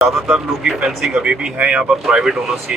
ज्यादातर लोग की फेंसिंग अभी भी है यहाँ पर प्राइवेट ओनर्स की।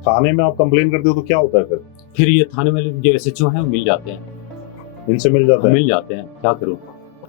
थाने में आप कंप्लेन करते हो तो क्या होता है फिर ये थाने वाले जो एसएचओ हैं वो मिल जाते हैं, इनसे मिल जाता है? मिल जाते हैं, क्या करूँ।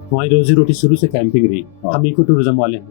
हमारी रोजी रोटी शुरू से कैंपिंग रही। हम इको टूरिज्म वाले हैं,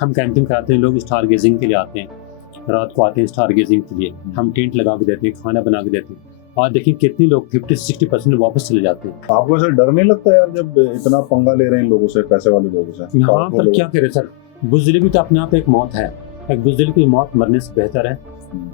हम कैंपिंग कराते हैं, लोग स्टार गेजिंग के लिए आते हैं, रात को आते हैं स्टार गेजिंग के लिए, हम टेंट लगा के देते हैं, खाना बना के देते हैं। और देखिए कितने लोग 50-60% वापस चले जाते हैं। आपको ऐसा डर नहीं लगता यार जब इतना पंगा ले रहे हैं इन लोगों से, पैसे वाले लोगों से? यहाँ पर क्या करें सर, बुज़दिली भी तो अपने आप एक मौत है। एक बुज़दिली की मौत मरने से बेहतर है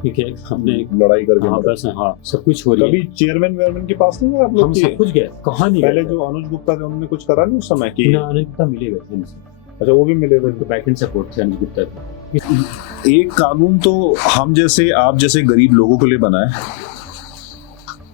ठीक है हमने लड़ाई करके। हाँ बस हाँ सब कुछ हो रही है। कभी चेयरमैन वेयरमैन के पास नहीं गए आप लोग? हम सब कुछ गए, कहाँ नहीं पहले गए। जो अनुज गुप्ता थे उन्होंने कुछ करा नहीं उस समय की? अनुज गुप्ता मिले हुए थे हमसे। अच्छा वो भी मिले हुए उनको बैक एंड सपोर्ट थे अनुज गुप्ता के। एक कानून तो हम जैसे आप जैसे गरीब लोगों के लिए बना है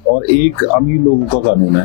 और एक अमीर लोगों का कानून है।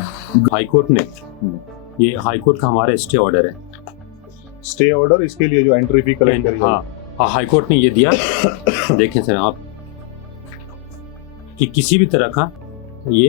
हाईकोर्ट ने ये हाईकोर्ट का हमारा स्टे ऑर्डर है। स्टे ऑर्डर इसके लिए जो एंट्री फी कलेक्ट करी? हाँ हाईकोर्ट ने ये दिया देखें सर आप कि किसी भी तरह का ये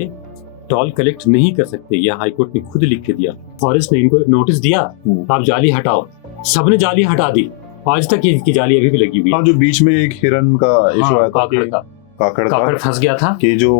टोल कलेक्ट नहीं कर सकते, ये हाईकोर्ट ने खुद लिख के दिया। फॉरेस्ट ने इनको नोटिस दिया आप जाली हटाओ, सबने जाली हटा दी, आज तक ये जाली अभी भी लगी हुई है। हाँ जो बीच में एक हिरन का इशू आया था, काकड़ फंस गया था कि जो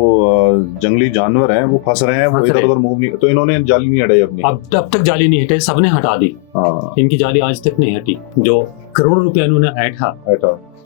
जंगली जानवर हैं वो फंस रहे हैं, वो इधर उधर मूव नहीं, तो इन्होंने जाली नहीं हटाई अपनी। अब तक जाली नहीं हटाई, सबने हटा दी। इनकी जाली आज तक नहीं हटी। जो करोड़ों रुपया इन्होंने ऐठा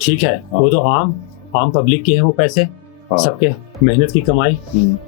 ठीक है वो तो आम पब्लिक के हैं वो पैसे, सबके मेहनत की कमाई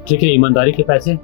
ठीक है, ईमानदारी के पैसे,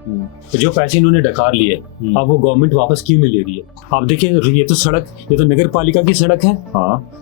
जो पैसे इन्होंने डकार लिए अब वो गवर्नमेंट वापस क्यों नहीं ले रही है। आप देखिए ये तो सड़क, ये तो नगर पालिका की सड़क है।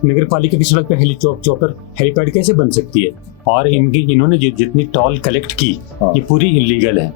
नगर पालिका की सड़क पे चौपर हेलीपैड कैसे बन सकती है। और इन्होंने जितनी टोल कलेक्ट की ये पूरी इलीगल है।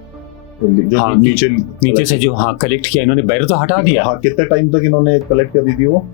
जो नीचे से जो कलेक्ट किया इन्होंने, बैरियर तो हटा दिया। कितने टाइम तक इन्होंने कलेक्ट कर दी थी वो?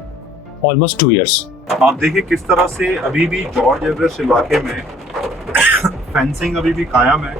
Almost 2 years। आप देखिए किस तरह से अभी भी जॉर्ज एवरेस्ट इलाके में फेंसिंग अभी भी कायम है।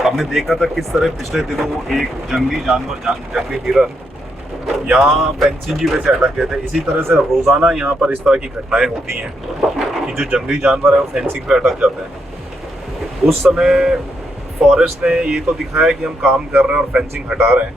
हमने देखा था किस तरह पिछले दिनों एक जंगली जानवर जंगली हिरन यहाँ फेंसिंग की वजह से अटक गए थे। इसी तरह से रोजाना यहाँ पर इस तरह की घटनाएं होती हैं कि जो जंगली जानवर है वो फेंसिंग पे अटक जाते हैं। उस समय फॉरेस्ट ने ये तो दिखाया कि हम काम कर रहे हैं और फेंसिंग हटा रहे हैं,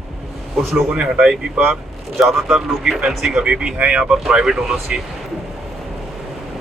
कुछ लोगों ने हटाई भी, पर ज्यादातर लोग की फेंसिंग अभी भी है यहाँ पर प्राइवेट ओनर्स की।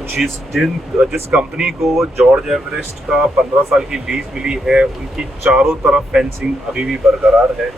जिस कंपनी को जॉर्ज एवरेस्ट का 15 साल की लीज मिली है उनकी चारों तरफ फेंसिंग अभी भी बरकरार है।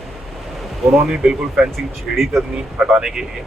उन्होंने बिल्कुल फेंसिंग छेड़ी तक नहीं हटाने के लिए,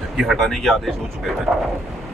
जबकि हटाने के आदेश हो चुके थे।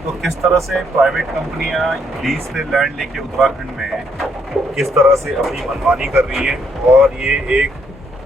तो किस तरह से प्राइवेट कंपनियां लीज पे लैंड लेके उत्तराखंड में किस तरह से अपनी मनमानी कर रही है, और ये एक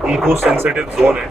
इको सेंसिटिव जोन है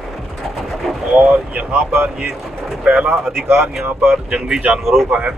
और यहाँ पर ये पहला अधिकार यहाँ पर जंगली जानवरों का है।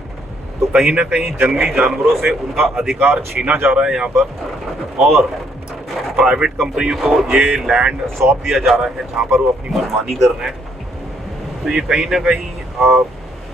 तो कहीं ना कहीं जंगली जानवरों से उनका अधिकार छीना जा रहा है यहाँ पर, और प्राइवेट कंपनियों को ये लैंड सौंप दिया जा रहा है जहाँ पर वो अपनी मनमानी कर रहे हैं। तो ये कहीं ना कहीं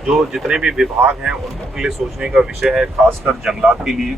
जो जितने भी विभाग हैं उनके लिए सोचने का विषय है, खासकर जंगलात के लिए।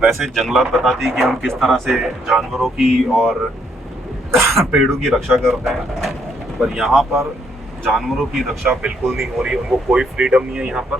वैसे जंगलात बताती है कि हम किस तरह से जानवरों की और पेड़ों की रक्षा करते हैं, पर यहाँ पर जानवरों की रक्षा बिल्कुल नहीं हो रही है। उनको कोई फ्रीडम नहीं है यहाँ पर।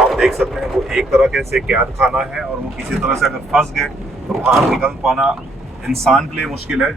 आप देख सकते हैं वो एक तरह के से कैद खाना है और वो किसी तरह से अगर फंस गए तो बाहर निकल पाना इंसान के लिए मुश्किल है,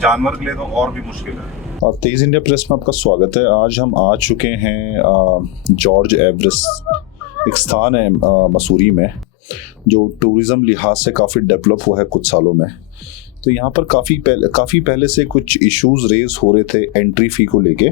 जानवर के लिए तो और भी मुश्किल है। तेज इंडिया प्रेस में आपका स्वागत है। आज हम आ चुके हैं जॉर्ज एवरेस्ट। एक स्थान है मसूरी में जो टूरिज्म लिहाज से काफ़ी डेवलप हुआ है कुछ सालों में। तो यहाँ पर काफ़ी पहले से कुछ इश्यूज रेज हो रहे थे एंट्री फी को लेके।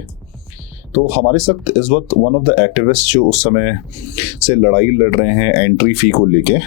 तो हमारे साथ इस वक्त वन ऑफ द एक्टिविस्ट जो उस समय से लड़ाई लड़ रहे हैं एंट्री फी को लेके,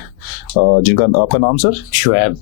जिनका आपका नाम सर? Shoaib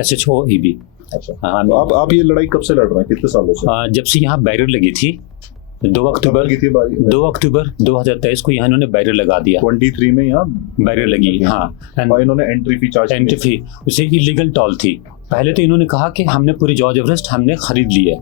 SHO EB। अच्छा तो आप ये लड़ाई कब से लड़ रहे हैं, कितने सालों से? जब से यहाँ बैरियर लगी थी 2 अक्टूबर 2023 को यहाँ इन्होंने बैरियर लगा दिया। 23 में यहाँ बैरियर लगी। और इन्होंने entry fee charge, entry fee उसे इलीगल टोल थी। पहले तो इन्होंने कहा कि हमने पूरी जॉर्ज एवरेस्ट हमने खरीद ली है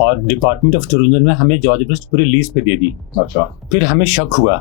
और डिपार्टमेंट ऑफ टूरिज्म ने हमें जॉर्ज एवरेस्ट पूरी लीज पे दे दी। अच्छा फिर हमें शक हुआ,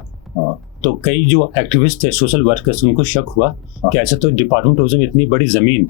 तो कई जो एक्टिविस्ट थे सोशल वर्कर्स उनको शक हुआ कि ऐसे तो डिपार्टमेंट टूरिज्म इतनी बड़ी जमीन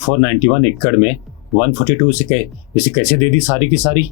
491 एकड़ में 142 इसे कैसे दे दी सारी की सारी।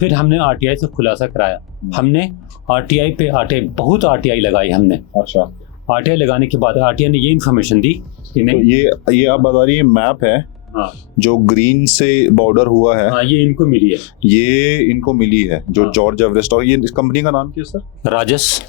फिर हमने RTI से खुलासा कराया। हमने RTI पे बहुत RTI लगाई हमने। अच्छा RTI लगाने के बाद RTI ने ये इन्फॉर्मेशन दी कि नहीं। तो ये आप बता रही है मैप है हाँ जो ग्रीन से बॉर्डर हुआ है, हाँ, ये इनको मिली है, ये इनको मिली है जो हाँ। George Everest. और ये इस कंपनी का नाम क्या है sir? Rajas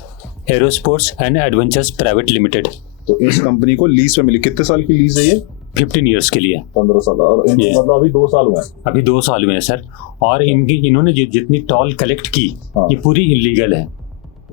aerosports and Adventures Private limited. तो इस कंपनी को लीज पे मिली। कितने साल की लीज है ये? 15 ईयर्स के लिए। 15 साल। और ये। मतलब अभी 2 साल हुए हैं। अभी 2 साल हुए हैं सर। और इन्होंने जितनी टॉल कलेक्ट की, हाँ। ये पूरी इलीगल है।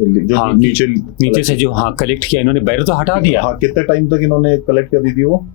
जो हाँ, नीचे से जो हाँ कलेक्ट किया इन्होंने, बैरियर तो हटा दिया। हाँ, कितने टाइम तक इन्होंने कलेक्ट कर दी थी वो?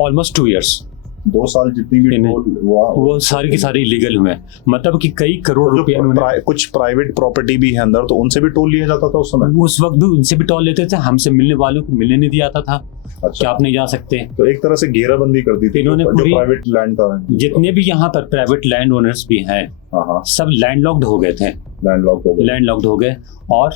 Almost 2 years. 2 साल जितनी भी इन्हें- टोल हुआ वो सारी की सारी इलीगल हुए, मतलब कि कई करोड़ रुपए इन्होंने। कुछ प्राइवेट प्रॉपर्टी भी है अंदर, तो उनसे भी टोल लिया जाता था उस समय। उस वक्त भी उनसे भी टॉल लेते थे, हमसे मिलने वालों को मिलने नहीं दिया जाता था कि अच्छा, आप नहीं जा सकते। तो एक तरह से घेराबंदी कर दी थी इन्होंने जो पूरी- प्राइवेट लैंड था। जितने भी यहाँ पर प्राइवेट लैंड ओनर्स भी हैं, हाँ हाँ, सब लैंडलॉक्ड हो गए थे, लैंडलॉक हो गए। लैंडलॉक्ड हो गए। और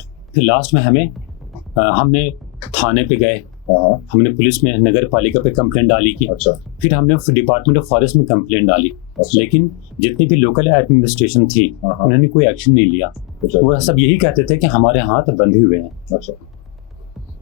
फिर लास्ट में हमने थाने पे गए, हाँ हाँ, हमने पुलिस में, नगर पालिका पे कंप्लेंट डाली की, अच्छा फिर हमने डिपार्टमेंट ऑफ फॉरेस्ट में कंप्लेंट डाली, अच्छा। लेकिन जितनी भी लोकल एडमिनिस्ट्रेशन थी हाँ हाँ, उन्होंने कोई एक्शन नहीं लिया। अच्छा वो सब यही कहते थे कि हमारे हाथ बंधे हुए हैं। अच्छा।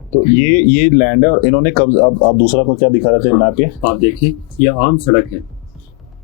तो ये लैंड है। और इन्होंने कब, अब आप दूसरा को क्या दिखा रहे थे मैप पे? आप देखिए, ये आम सड़क है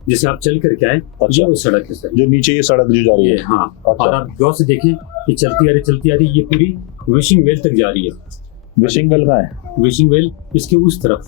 जिसे आप चल करके आए, अच्छा। ये वो सड़क है सर। जो नीचे ये सड़क जो जा रही ये है, हाँ, अच्छा। और आप गौर से देखें, ये चलती आ रही, ये पूरी विशिंग वेल तक जा रही है। विशिंग वेल का है, विशिंग वेल इसके उस तरफ,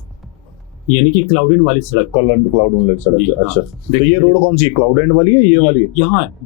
यानी कि क्लाउड एंड वाली सड़क। क्लाउड एंड सड़क जी, है। हाँ। अच्छा, तो देखिए- ये रोड कौन सी, क्लाउड एंड वाली है, ये वाली?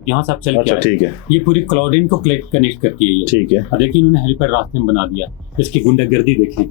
यहाँ से आप चल के अच्छा आए, ठीक है, ये पूरी क्लाउड एंड को कनेक्ट करती है ये। ठीक है। और देखिए इन्होंने हेलीपैड रास्ते में बना दिया, इसकी गुंडागर्दी देखें।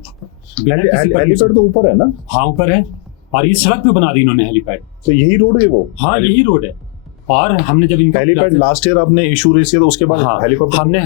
बिना किसी हेलीपैड permission- तो ऊपर है ना? हाँ ऊपर है, और ये सड़क पे बना दी इन्होंने हेलीपैड। तो यही रोड है वो? हाँ यही रोड है। और हमने जब इनका हेलीपैड लास्ट ईयर आपने इशू रेस किया, तो उसके बाद हाँ, हेलीकॉप्टर हमने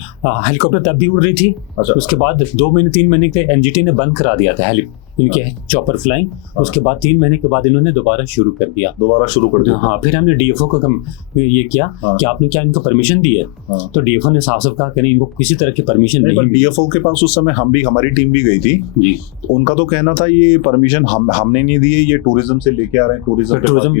हेलीकॉप्टर तब भी उड़ रही थी। अच्छा। उसके बाद 2 महीने 3 महीने के एनजीटी ने बंद करा दिया था इनके चॉपर फ्लाइंग। उसके बाद 3 महीने के बाद इन्होंने दोबारा शुरू कर दिया। दोबारा शुरू कर दिया। हाँ, फिर हमने डीएफओ को ये किया हाँ। कि आपने क्या इनको परमिशन दी है? हाँ। तो डीएफओ ने साफ साफ कहा कि नहीं, इनको किसी तरह की परमिशन नहीं मिली। डीएफओ के पास उस समय हमारी टीम भी गई थी। जी, उनका तो कहना था ये परमिशन हमने नहीं दी है, ये टूरिज्म से लेके आ रहे हैं, टूरिज्म।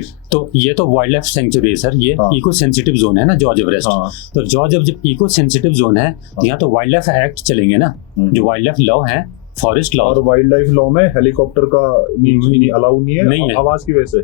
तो ये तो वाइल्ड लाइफ सेंचुरी है सर, ये हाँ। इको सेंसिटिव जोन है ना जॉर्ज एवरेस्ट। हाँ। तो जब इको सेंसिटिव जोन है, तो यहाँ तो वाइल्ड लाइफ एक्ट चलेंगे ना, जो वाइल्ड लाइफ लॉ है, फॉरेस्ट लॉ। और वाइल्ड लाइफ लॉ में हेलीकॉप्टर का अलाउ नहीं है आवाज की वजह से।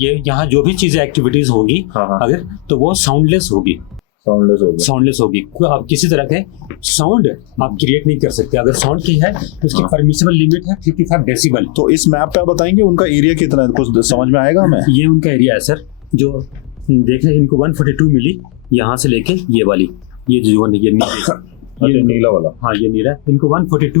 ये यहाँ जो भी चीजें एक्टिविटीज होगी, हाँ हाँ, अगर तो वो साउंडलेस होगी, साउंडलेस हो गया। साउंडलेस होगी। आप किसी तरह के साउंड आप क्रिएट नहीं कर सकते। अगर साउंड की है तो उसकी हाँ। परमिसिबल लिमिट है 55 डेसिबल। तो इस मैप पे आप बताएंगे उनका एरिया कितना है, कुछ समझ में आएगा हमें? ये उनका एरिया है सर, जो देख रहे हैं, इनको 142 मिली यहाँ से लेके ये वाली, ये जो ये नीला वाला। हाँ ये नीला, इनको 142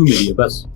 मिली है बस,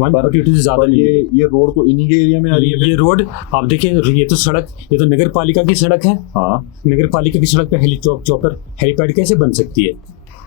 142 से ज्यादा पर नहीं मिली। ये रोड तो इन्हीं के एरिया में आ रही है। ये रोड आप देखिए, ये तो सड़क, ये तो नगर पालिका की सड़क है। हाँ, नगर पालिका की सड़क पे चॉपर हेलीपैड कैसे बन सकती है?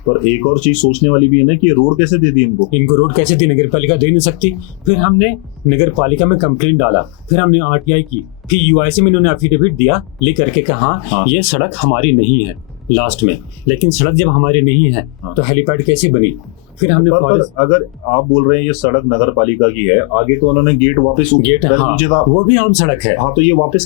पर एक और चीज सोचने वाली भी है ना कि ये रोड कैसे दे दी इनको रोड कैसे दी? नगर पालिका दे नहीं सकती। फिर हमने नगर पालिका में कंप्लेंट डाला, फिर हमने आरटीआई की, फिर यूआईसी में इन्होंने एफिडेविट दिया, लिख करके कहा हाँ। ये सड़क हमारी नहीं है लास्ट में। लेकिन सड़क जब हमारी नहीं है हाँ। तो हेलीपैड कैसे बनी? फिर हमने पर अगर आप बोल रहे हैं ये सड़क नगर पालिका की है, आगे तो उन्होंने गेट वापस गेट, हाँ, नीचे था, वो भी आम सड़क है। हाँ, तो ये वापस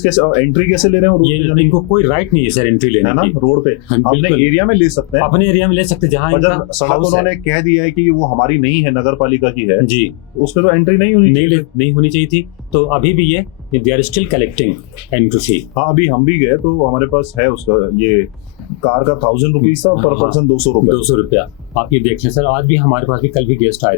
कैसे एंट्री कैसे ले रहे हैं? ये इनको कोई राइट नहीं है सर एंट्री है लेने ना, की। रोड पे हाँ, अपने बिल्कुल। एरिया में ले सकते हैं। अपने एरिया में ले सकते जहाँ पर इनका जब सड़क हाउस है। उन्होंने कह दिया है कि वो हमारी नहीं है, नगर पालिका की है, जी, उस पे तो एंट्री नहीं होनी चाहिए। नहीं होनी चाहिए थी। तो अभी भी ये they are still collecting entry. हाँ, अभी हम भी गए तो हमारे पास है उसका, ये कार का 1000 रुपीज था, पर हाँ। पर्सन 200 रुपए। 200 रुपया। आप ये देख लें सर, आज भी हमारे पास भी, कल भी गेस्ट आए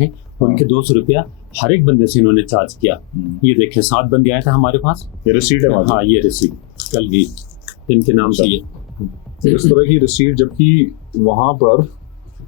थे, उनके 200 रुपया हर एक बंदे से इन्होंने चार्ज किया। ये देखें, 7 बंदे आए थे हमारे पास। ये रिसीट है हमारी। हाँ ये रिसीट कल भी इनके नाम से ये। इस तरह की रिसीट, जबकि वहां पर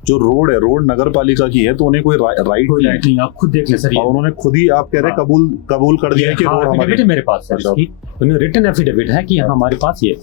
जो रोड है, रोड नगर पालिका की है, तो उन्हें कोई राइट नहीं है। नहीं, आप खुद देख लें सर। और उन्होंने खुद ही, आप कह रहे हैं, कबूल कर दिया है कि रोड हमारी। एफिडेविट है मेरे पास सर अच्छा। इसकी, उन्होंने रिटन एफिडेविट है कि हमारे पास ये।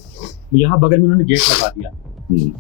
यहाँ बगल में उन्होंने गेट लगा दिया।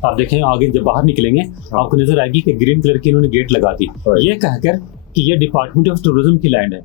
आप देखें, आगे जब बाहर निकलेंगे आपको नजर आएगी कि ग्रीन कलर की इन्होंने गेट लगा दी, ये कहकर कि ये डिपार्टमेंट ऑफ टूरिज्म की लैंड है।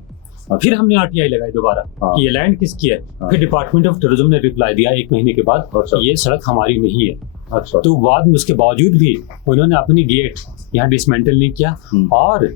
फिर हमने आरटीआई लगाई दोबारा कि ये लैंड किसकी है। फिर डिपार्टमेंट ऑफ टूरिज्म ने रिप्लाई दिया 1 महीने के बाद, ये सड़क हमारी नहीं है। अच्छा, तो बाद में उसके बावजूद भी उन्होंने अपनी गेट यहाँ डिसमेंटल नहीं किया, और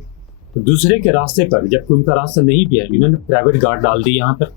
दूसरे के रास्ते पर, जबकि उनका रास्ता नहीं भी है, इन्होंने प्राइवेट गार्ड डाल दी यहाँ पर।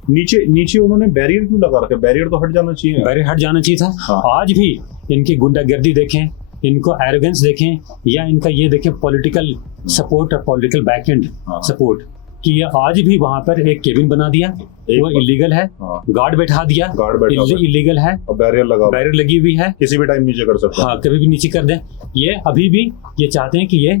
नीचे उन्होंने बैरियर क्यों लगा रखा? बैरियर तो हट जाना चाहिए। बैरियर हट जाना चाहिए था। हाँ। आज भी इनकी गुंडागर्दी देखें, इनको एरोगेंस देखें, या इनका ये देखें पॉलिटिकल सपोर्ट और पॉलिटिकल बैकएंड हाँ। सपोर्ट। कि ये आज भी वहां पर एक केबिन बना दिया, वो इलीगल है। हाँ। गार्ड बैठा दिया, गार्ड बैठा हुआ है। इलीगल है। और बैरियर लगा हुआ है। बैरियर लगी हुई है, किसी भी टाइम नीचे कर सकते हैं। हाँ कभी भी नीचे कर दें। ये अभी भी ये चाहते हैं कि ये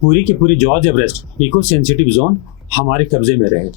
पूरी की पूरी George Everest eco sensitive zone हमारे कब्जे में रहे।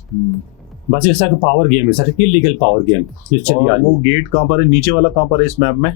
बस ऐसा कि पावर गेम है सर, इलीगल पावर गेम। और वो गेट कहाँ पर है, नीचे वाला कहाँ पर है इस मैप में?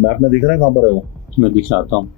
मैप में दिख रहा है कहाँ पर है वो? मैं दिखाता हूँ।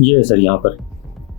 ये है सर यहाँ पर।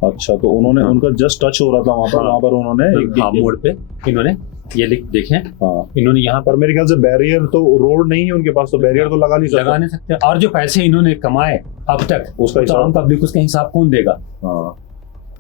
अच्छा, तो उन्होंने उनका जस्ट टच हो रहा था वहाँ पर। हाँ। वहाँ पर उन्होंने हाँ मोड़ पे इन्होंने ये देखें, हाँ। इन्होंने यहाँ पर मेरे ख्याल से बैरियर तो रोड नहीं है उनके पास, तो बैरियर तो लगा नहीं लगा नहीं सकते। और जो पैसे इन्होंने कमाए अब तक उसका तो आम पब्लिक उसका हिसाब कौन देगा? हाँ।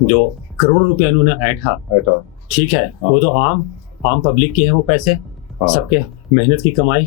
जो करोड़ों रुपया इन्होंने ऐठा, ठीक है, वो तो आम पब्लिक की है वो पैसे, हाँ। सबके मेहनत की कमाई,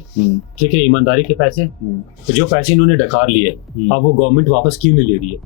ठीक है, ईमानदारी के पैसे। तो जो पैसे इन्होंने डकार लिए अब वो गवर्नमेंट वापस क्यों नहीं ले रही है?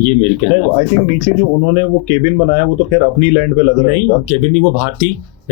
ये मेरी कहना है। आई थिंक नीचे जो उन्होंने वो केबिन बनाया वो तो खैर अपनी लैंड पे लग रहा है। नहीं केबिन नहीं, वो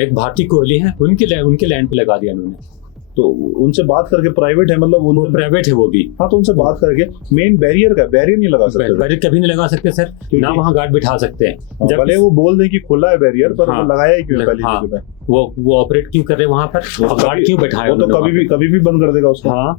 एक भारतीय कोहली है, उनके लैंड पे लगा दिया उन्होंने। तो उनसे बात करके, प्राइवेट है मतलब वो प्राइवेट है वो भी। हाँ, तो उनसे बात करके मेन बैरियर नहीं लगा सकते। बैरियर कभी नहीं लगा सकते सर, ना वहाँ गार्ड बिठा सकते हैं। जब भले वो बोल दें कि खुला है बैरियर, पर हाँ, वो लगाया ही क्यों है पहली हाँ, जगह पे? वो ऑपरेट क्यों कर रहे हैं वहाँ पर, और गार्ड क्यों बैठाया? वो तो कभी भी बंद कर देगा उसको। हाँ,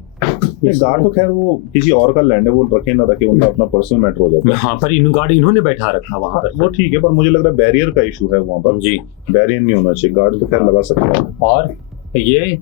गार्ड तो खैर वो किसी और का लैंड है, वो रखे ना रखे उनका अपना पर्सनल मैटर हो जाता है। हाँ, पर गार्ड इन्होंने बैठा रखा वहाँ पर। वो ठीक है, पर मुझे लग रहा है बैरियर का इशू है वहाँ पर। जी, बैरियर नहीं होना चाहिए, गार्ड तो खैर लगा सकता है। और ये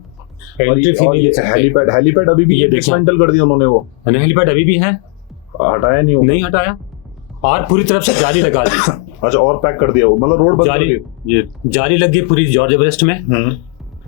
हेलीपैड अभी भी ये डिसमेंटल कर दिया उन्होंने। वो हेलीपैड अभी भी है, हटाया नहीं हटाया, और पूरी तरफ से जाली लगा दी। अच्छा, और पैक कर दिया वो, मतलब रोड बंद कर ये जाली लग गई पूरी जॉर्ज एवरेस्ट में।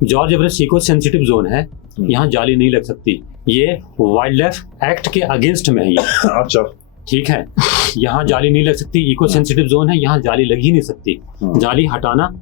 George Everest eco sensitive zone है, यहाँ जाली नहीं लग सकती। ये वाइल्ड लाइफ एक्ट के अगेंस्ट में है ये। अच्छा, ठीक है, यहाँ जाली नहीं लग सकती, इको सेंसिटिव जोन है, यहाँ जाली लग ही नहीं सकती। जाली हटाना,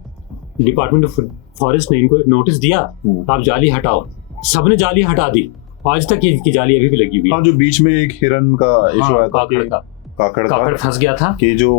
डिपार्टमेंट ऑफ फॉरेस्ट ने इनको नोटिस दिया, आप जाली हटाओ। सबने जाली हटा दी, आज तक ये जाली अभी भी लगी हुई है। हाँ, जो बीच में एक हिरन का इशू आया था, काकड़ फंस गया था कि जो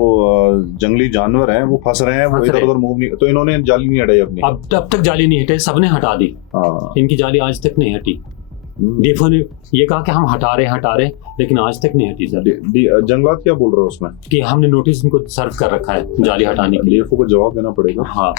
जंगली जानवर हैं वो फंस रहे हैं, वो इधर उधर मूव नहीं, तो इन्होंने जाली नहीं हटाई अपनी। अब तक जाली नहीं हटाई, सबने हटा दी। इनकी जाली आज तक नहीं हटी। डीएफओ ने ये कहा कि हम हटा रहे, लेकिन आज तक नहीं हटी सर। जंगलात क्या बोल रहे हो उसमें? कि हमने नोटिस इनको सर्व कर रखा है जाली हटाने के लिए। डीएफओ को जवाब देना पड़ेगा। हाँ,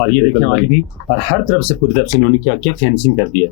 और ये देखें आज भी, और हर तरफ से पूरी तरफ से इन्होंने क्या फेंसिंग कर दिया।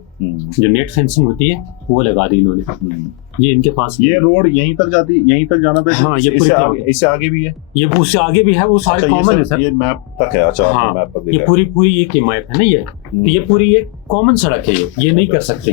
जो नेट फेंसिंग होती है वो लगा दी इन्होंने। ये इनके पास ये रोड यहीं तक जाना था। हाँ, ये इससे आगे भी है, ये उससे आगे भी है, वो सारे कॉमन है सर। ये मैप तक है। अच्छा, हाँ, मैप तक ये पूरी एक मैप है ना ये। तो ये पूरी एक कॉमन सड़क है, ये नहीं कर सकते।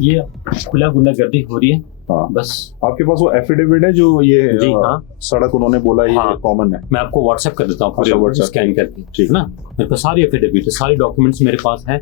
ये खुला गुंडागर्दी हो रही है। हाँ, बस आपके पास वो एफिडेविट है जो ये हाँ, सड़क उन्होंने बोला ये हाँ, कॉमन है? मैं आपको व्हाट्सएप कर देता हूँ पूरे स्कैन करके, ठीक ना। मेरे पास सारी एफिडेविट है, सारे डॉक्यूमेंट्स मेरे पास हैं।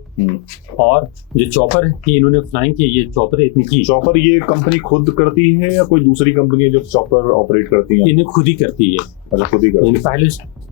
और जो चॉपर है इन्होंने फ्लाइंग की, ये चॉपर इतनी की। चॉपर ये कंपनी खुद करती है या कोई दूसरी कंपनी है जो चॉपर ऑपरेट करती है? इन्हें खुद ही करती है। अच्छा, खुद ही करती है।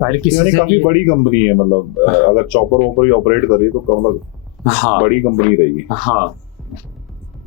पहले किसी से काफी बड़ी कंपनी है, मतलब अगर चॉपर ऊपर ही ऑपरेट कर रही है तो मतलब हाँ, बड़ी कंपनी रहेगी। हाँ,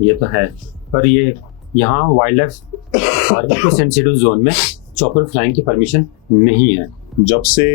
ये तो है। पर ये यहाँ वाइल्ड लाइफ और इको सेंसिटिव जोन में चॉपर फ्लाइंग की परमिशन नहीं है। जब से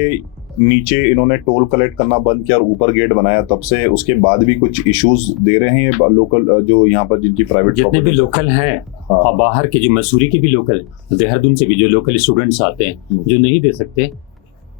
नीचे इन्होंने टोल कलेक्ट करना बंद किया और ऊपर गेट बनाया, तब से उसके बाद भी कुछ इश्यूज दे रहे हैं लोकल, जो यहाँ पर जिनकी प्राइवेट जितने भी लोकल हैं। हाँ, और बाहर के जो मसूरी के भी लोकल, देहरादून से भी जो लोकल स्टूडेंट्स आते हैं जो नहीं दे सकते,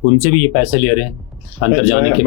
उनसे भी ये पैसे ले रहे हैं अंदर जाने के।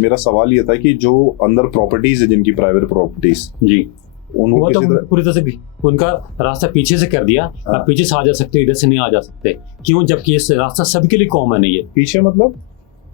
मेरा सवाल ये था कि जो अंदर प्रॉपर्टीज है, जिनकी प्राइवेट प्रॉपर्टीज, जी, वो तो पूरी तरह से उनका रास्ता पीछे से कर दिया। आप पीछे से आ जा सकते हो, इधर से नहीं आ जा सकते। क्यों? जबकि ये रास्ता सबके लिए कॉमन है। ये पीछे मतलब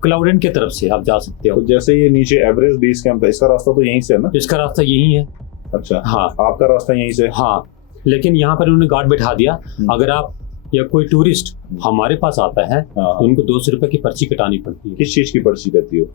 क्लाउडेन की तरफ से आप जा सकते हो। तो जैसे ये नीचे एवरेस्ट बेस कैंप है, इसका रास्ता तो यहीं से है ना? इसका रास्ता यही है। अच्छा, हाँ, आपका रास्ता यहीं से? हाँ, लेकिन यहाँ पर उन्होंने गार्ड बैठा दिया। अगर आप या कोई टूरिस्ट हमारे पास आता है तो उनको 200 रुपए की पर्ची कटानी पड़ती है। किस चीज की पर्ची रहती हो?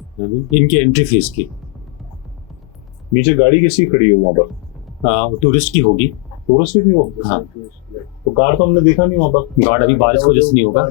इनकी एंट्री फीस की। नीचे गाड़ी किसकी खड़ी है वहाँ पर? टूरिस्ट की होगी। टूरिस्ट की हो? हाँ, तो गार्ड तो हमने देखा नहीं वहाँ पर। गार्ड अभी बारिश की वजह से नहीं होगा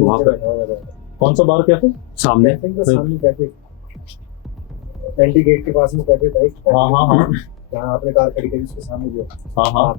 वहाँ पर। कौन सा बार कैफे? सामने कैफे, एंटी गेट के पास में कैफे था। हाँ, जहाँ आपने कार खड़ी करी उसके सामने जो। हाँ,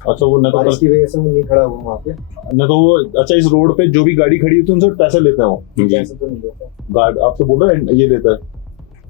अच्छा वो न तो बारिश की वजह से वो नहीं खड़ा हुआ वहाँ पे। न तो वो अच्छा इस रोड पे जो भी गाड़ी खड़ी होती है उनसे पैसे लेते हैं वो पैसे तो नहीं देता, गार्ड आप तो बोल रहे हैं ये लेता है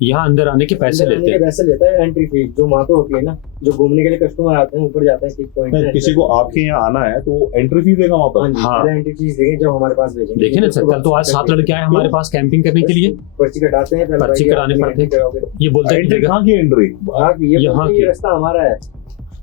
यहाँ अंदर आने के पैसे अंदर आने लेते के हैं। पैसे लेता है, एंट्री फी जो वहाँ पे होती है ना, जो घूमने के लिए कस्टमर आते हैं ऊपर जाते हैं पिक पॉइंट नहीं, किसी को आपके यहाँ आना है तो वो एंट्री फी देगा वहाँ पर हाँ। एंट्री फीस देंगे जब हमारे पास भेजेंगे। देखिए ना सर, कल तो आज 7 लड़के आए हमारे पास कैंपिंग करने के लिए, पर्ची कटाते हैं, पहले पर्ची भाई कराने अपनी पड़ते हैं। एंट्री कराओगे। ये बोलते हैं एंट्री कि कहाँ की एंट्री हाँ कि ये यहाँ बोलते हैं, की। ये रास्ता हमारा है।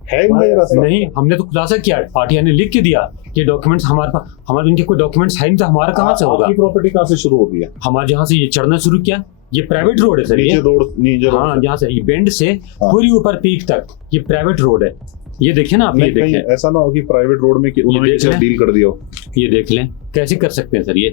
है इनका ये रास्ता नहीं, हमने तो खुलासा किया, आरटीआई ने लिख के दिया ये डॉक्यूमेंट्स हमारे पास, हमारे उनके कोई डॉक्यूमेंट्स है नहीं तो हमारा कहाँ से होगा। आपकी प्रॉपर्टी कहाँ से शुरू होती है हमारे जहाँ से ये चढ़ना शुरू किया, ये प्राइवेट रोड है सर, नीचे ये रोड हाँ, जहाँ से ये बेंड से हाँ। पूरी ऊपर पीक तक ये प्राइवेट रोड है। ये देखिए ना आप, ये नहीं कहीं देखें, ऐसा ना हो कि प्राइवेट रोड में कि उन्होंने देख किसी लें। डील कर दिया हो ये देख लें कैसे कर सकते हैं सर। ये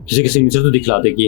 किसी किसी नीचे तो दिखलाते कि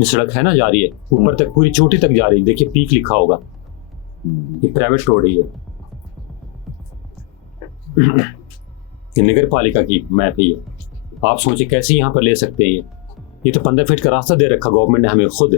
ये सड़क है ना जा रही है ऊपर तक, पूरी चोटी तक जा रही है, देखिए पीक लिखा होगा, ये प्राइवेट रोड है ये नगर पालिका की मैप है ये। आप सोचिए कैसे यहाँ पर ले सकते हैं ये तो 15 फीट का रास्ता दे रखा गवर्नमेंट ने हमें खुद।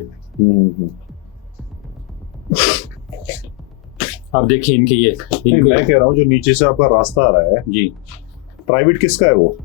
आप देखिए इनके ये नहीं, मैं कह रहा हूँ जो नीचे से आपका रास्ता आ रहा है जी, प्राइवेट किसका है वो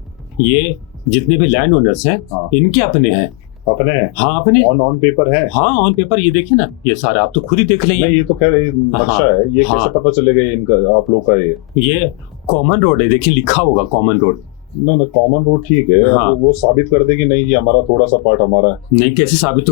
ये जितने भी लैंड ओनर्स हैं हाँ। इनके अपने हैं। अपने हैं हाँ अपने, ऑन पेपर है हाँ ऑन पेपर, ये देखिए ना, ये सारा आप तो खुद ही देख लें। नहीं ये तो खैर ये नक्शा है ये हाँ। कैसे पता चलेगा ये इनका आप लोग का ये कॉमन रोड है, देखिए लिखा होगा कॉमन रोड। ना कॉमन रोड ठीक है हाँ। वो साबित कर दे कि नहीं ये हमारा थोड़ा सा पार्ट हमारा है नहीं कैसे साबित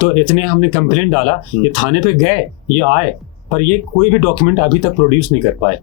तो इतने हमने कंप्लेंट डाला, ये थाने पे गए, ये आए, पर ये कोई भी डॉक्यूमेंट अभी तक प्रोड्यूस नहीं कर पाए।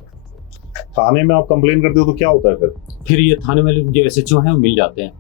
थाने में आप कंप्लेन करते हो तो क्या होता है फिर ये थाने वाले जो एसएचओ हैं वो मिल जाते हैं,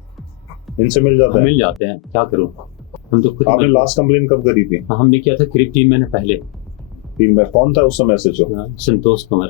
इनसे मिल जाता है मिल जाते हैं, क्या करूं हम तो खुद। आपने लास्ट कंप्लेन कब करी थी हमने किया था करीब 3 महीने पहले। 3 में कौन था उस समय से जो संतोष कुमार,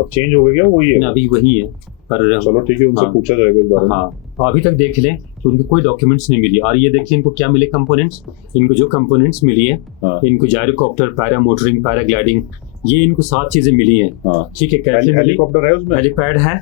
अब चेंज हो गया वही है अभी वही है, पर चलो ठीक है उनसे हाँ। पूछा जाएगा इस बारे में हाँ तो अभी तक देख लें तो उनको कोई डॉक्यूमेंट्स नहीं मिली। और ये देखिए इनको क्या मिले कंपोनेंट्स, इनको जो कंपोनेंट्स मिली है हाँ। इनको जायरोकॉप्टर, पैरा मोटरिंग, पैराग्लाइडिंग, ये इनको 7 चीजें मिली हैं। हाँ। ठीक है, कैसे मिली? हेलीकॉप्टर है उसमें हेलीपैड है,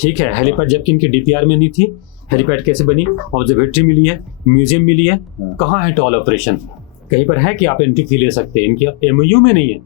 ठीक है, हेलीपैड जबकि इनकी डीपीआर में नहीं थी, हेलीपैड कैसे बनी? ऑब्जर्वेटरी मिली है, म्यूजियम मिली है। हाँ। कहाँ है टॉल ऑपरेशन? कहीं पर है कि आप एंट्री फी ले सकते हैं? इनकी एमओयू में नहीं है,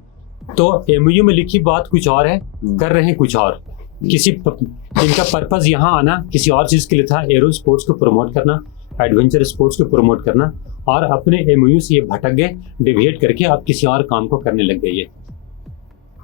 तो एमओयू में लिखी बात कुछ और है, कर रहे हैं कुछ और। इनका पर्पस यहाँ आना किसी और चीज के लिए था, एरो स्पोर्ट्स को प्रमोट करना, एडवेंचर स्पोर्ट्स को प्रमोट करना, और अपने एमओयू से ये भटक गए, डिविएट करके आप किसी और काम को करने लग गए। ये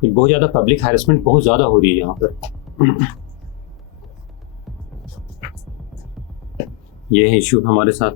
बहुत ज्यादा पब्लिक हैरेसमेंट बहुत ज्यादा हो रही है यहाँ पर। ये है इशू हमारे साथ,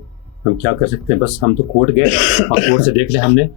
हम क्या कर सकते हैं? बस हम तो कोर्ट गए और कोर्ट से देख ले हमने,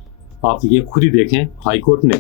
आप ये खुद ही देखें, हाई कोर्ट ने,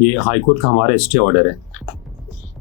ये हाई कोर्ट का हमारा स्टे ऑर्डर है,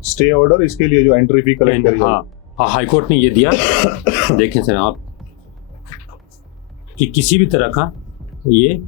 स्टे ऑर्डर इसके लिए जो एंट्री फी कलेक्ट करी हाँ हाई कोर्ट ने ये दिया। देखें सर आप कि किसी भी तरह का ये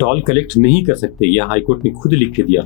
टॉल कलेक्ट नहीं कर सकते, ये हाई कोर्ट ने खुद लिख के दिया।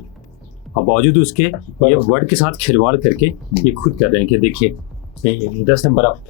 और बावजूद उसके ये वर्ड के साथ खिलवाड़ करके ये खुद कर रहे हैं कि देखिए 10 नंबर आप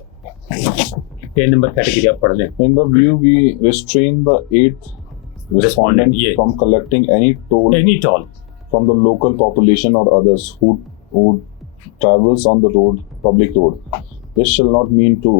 10 नंबर कैटेगरी आप पढ़ लें। In the view, we restrain the 8th respondent yeah. from collecting any toll any toll from the local population or others who travels on the road, public road. This shall not mean to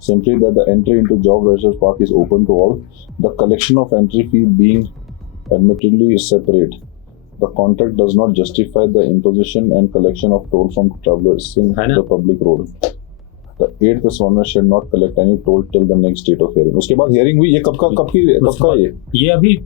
simply that the entry into Job Research Park is open to all. The collection of entry fee being admittedly separate. The contract does not justify the imposition and collection of toll from travelers in the public road. The 8th respondent shall not collect any toll till the next date of hearing. उसके बाद hearing हुई, ये कब का ये अभी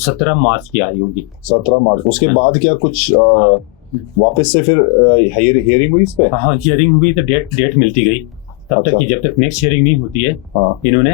17 मार्च की आई होगी। 17 मार्च। उसके बाद क्या कुछ वापस से फिर हियरिंग हुई इस पे? हाँ हियरिंग हुई तो डेट मिलती गई तब तक कि जब तक नेक्स्ट हियरिंग नहीं होती है इन्होंने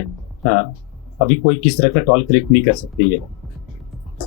अभी कोई किस तरह का टॉल कलेक्ट नहीं कर सकती है।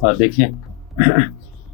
और देखें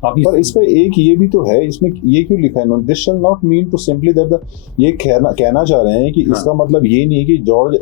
अभी पर इस पे एक ये भी तो है, इसमें ये क्यों लिखा है इन्होंने, this shall not mean to simply that the, ये कहना चाह रहे हैं कि इसका मतलब ये नहीं है कि जॉर्ज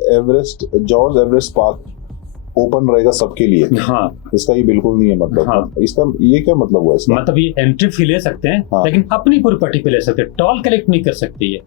एवरेस्ट पार्क ओपन रहेगा सबके लिए। हाँ इसका ये बिल्कुल नहीं है मतलब। हाँ। इसका ये क्या मतलब हुआ इसका? मतलब ये एंट्री फी ले सकते हैं हाँ। लेकिन अपनी प्रॉपर्टी पे ले सकते हैं, टॉल कलेक्ट नहीं कर सकती है।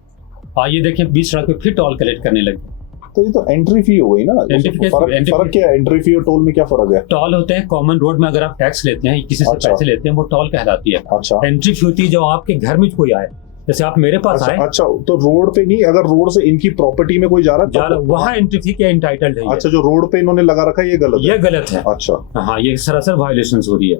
ये देखिए 20 सड़क पे फिर टॉल कलेक्ट करने लगे। तो ये तो एंट्री फी हो गई ना। फर्क क्या है एंट्री फी और टोल में? क्या फर्क है? टॉल होते हैं कॉमन रोड में अगर आप टैक्स लेते हैं, किसी से पैसे लेते हैं, वो टॉल कहलाती है। अच्छा। एंट्री फी होती है जब आपके घर में कोई आए, जैसे आप मेरे पास आए। अच्छा तो रोड पे नहीं, अगर रोड से इनकी प्रॉपर्टी में कोई जा रहा है वहाँ एंट्री फी के इंटाइटल्ड है। अच्छा जो रोड पे इन्होंने लगा रखा है ये गलत है? ये गलत है। अच्छा हाँ ये सरासर वायलेशन हो रही है।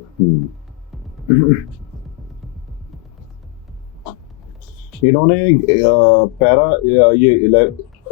इन्होंने पैरा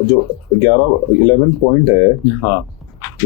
जो 11 पॉइंट है, हाँ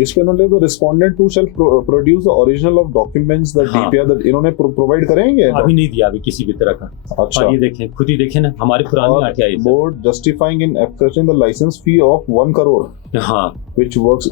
इस पे इन्होंने तो respondent to shell produce the original of documents that हाँ। डीपीआर दैट इन्होंने प्रोवाइड करेंगे। अभी नहीं दिया अभी किसी भी तरह का। अच्छा, और ये देखें, खुद ही देखें ना, हमारी पुरानी RTI. Board justifying in accepting the license fee of 1 crore हाँ which works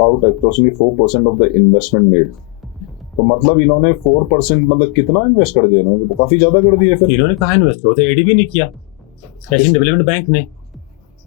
out approximately 4% of the investment made. तो मतलब इन्होंने 4% मतलब कितना इन्वेस्ट कर दिया इन्होंने? तो काफी ज्यादा कर दिया। फिर इन्होंने कहा इन्वेस्ट हो, तो एडीबी नहीं किया, एशियन डेवलपमेंट बैंक ने।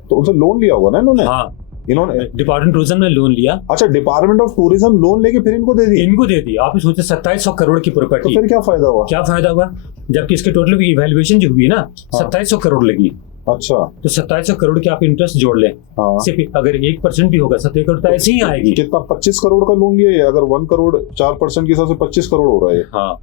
तो उनसे लोन लिया होगा ना इन्होंने? हाँ, इन्होंने डिपार्टमेंट टूरिज्म ने लोन लिया। अच्छा, डिपार्टमेंट ऑफ टूरिज्म लोन लेके फिर इनको दे दिया? इनको दे दिया। आप सोचे 2700 करोड़ की तो प्रॉपर्टी, फिर क्या फायदा हुआ? क्या फायदा हुआ? जबकि इसके टोटल इवैल्यूएशन जो हुई ना 2700 करोड़ लगी। अच्छा, तो 2700 करोड़ के आप इंटरेस्ट जोड़ लें, हाँ। सिर्फ अगर 1% भी होगा 70 करोड़ तो ऐसे ही आएगी। कितना? 25 करोड़ का लोन लिया है। अगर 1 करोड़ 4% के हिसाब से 25 करोड़ हो रहा है। हाँ,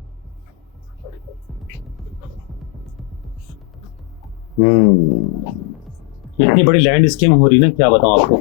इतनी बड़ी लैंड स्कीम हो रही ना, क्या बताऊं आपको।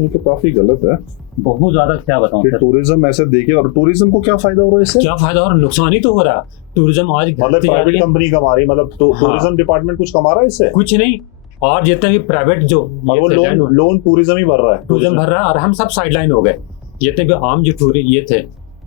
ये तो काफी गलत है। बहुत ज्यादा, क्या बताऊं कि सर। टूरिज्म ऐसे देखे, और टूरिज्म को क्या फायदा हो रहा है इससे? क्या फायदा और नुकसान ही तो हो रहा है। टूरिज्म आज मतलब घटती जा रही प्राइवेट है। कंपनी कमा रही है, मतलब तो हाँ। टूरिज्म डिपार्टमेंट कुछ कमा रहा है इससे? कुछ नहीं, और जितने भी प्राइवेट जो और वो लोन टूरिज्म ही भर रहा है। टूरिज्म भर रहा है, और हम सब साइडलाइन हो गए। जितने भी आम जो ये थे,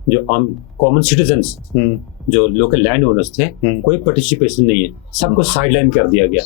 जो आम कॉमन सिटीजन्स, जो लोकल लैंड ओनर्स थे, कोई पार्टिसिपेशन नहीं है, सबको साइडलाइन कर दिया गया।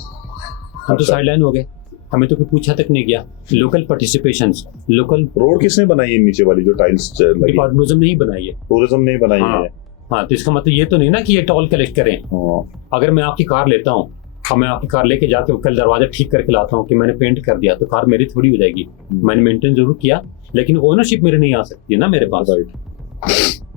हम तो अच्छा। साइडलाइन हो गए, हमें तो कोई पूछा तक नहीं गया। लोकल पार्टिसिपेशन, लोकल रोड किसने बनाई है नीचे वाली जो टाइल्स लगी? डिपार्टमेंट नहीं बनाई है। टूरिज्म नहीं बनाई हाँ। है। हाँ, तो इसका मतलब ये तो नहीं ना कि ये टोल कलेक्ट करें। हाँ। अगर मैं आपकी कार लेता हूँ और मैं आपकी कार लेके जाके कल दरवाजा ठीक करके लाता हूँ कि मैंने पेंट कर दिया, तो कार मेरी थोड़ी हो जाएगी। मैंने मेंटेन जरूर किया, लेकिन ओनरशिप मेरी नहीं आ सकती है ना मेरे पास।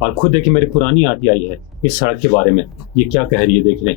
और खुद देखिए, मेरी पुरानी आरटीआई है इस सड़क के बारे में, ये क्या कह रही है देख लें।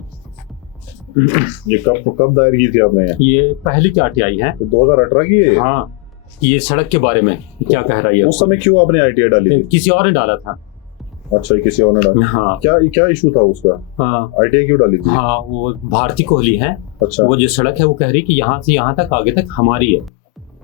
ये कब दायर की थी आपने? ये पहली की आरटीआई है, 2018 की है। हाँ। ये सड़क के बारे में क्या कह रही है। उस समय क्यों आपने आईटीआई डाली थी? किसी और ने डाला था। अच्छा, किसी और ने डाला। हाँ क्या इशू था उसका? हाँ आईटीआई क्यों डाली थी? हाँ, वो भारती कोहली है। अच्छा, वो जो सड़क है वो कह रही कि यहाँ से यहाँ तक आगे तक हमारी है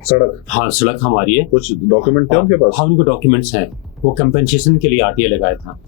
सड़क। हाँ, सड़क हमारी है। कुछ डॉक्यूमेंट थे उनके पास? हाँ, उनको डॉक्यूमेंट्स हैं। वो कंपेंसेशन के लिए आरटीआई लगाया था।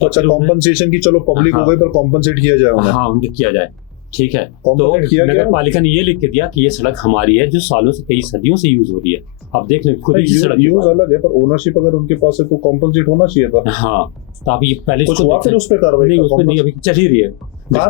तो अच्छा, फिर उन्हें- कॉम्पनसेशन की, चलो पब्लिक हो हाँ। गई, पर कॉम्पनसेट किया जाए उन्हें। हाँ, उनको किया जाए, ठीक है। तो Compensate किया गया? नगर पालिका ने ये लिख के दिया कि ये सड़क हमारी है, जो सालों से, कई सदियों से यूज हो रही है। अब देख लें खुद ही की सड़क की यूज बात। अलग है, पर ओनरशिप अगर उनके पास है तो कॉम्पनसेट होना चाहिए था। हाँ, तो आप ये पहले कुछ इसको हुआ देखें। फिर उस पे कार्रवाई? नहीं, उस पर नहीं, अभी चल ही रही है। कहाँ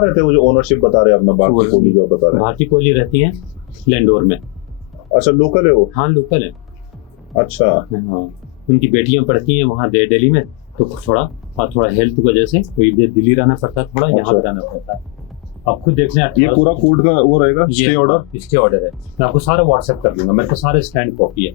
रहते हैं वो जो ओनरशिप बता रहे हैं अपना, भारतीय कोहली जो बता रहे हैं? भारती कोहली रहती है लैंडोर में। अच्छा, लोकल है वो? हाँ, लोकल है। अच्छा, हाँ, उनकी बेटियां पढ़ती हैं वहाँ दिल्ली में, तो थोड़ा हेल्थ की वजह से तो इधर दिल्ली रहना पड़ता है, थोड़ा यहाँ अच्छा। पे रहना पड़ता है। आप खुद देख लें। ये पूरा कोर्ट का वो रहेगा, स्टे ऑर्डर? स्टे ऑर्डर है। मैं आपको सारा व्हाट्सएप कर दूंगा, मेरे को सारे स्कैन कॉपी है।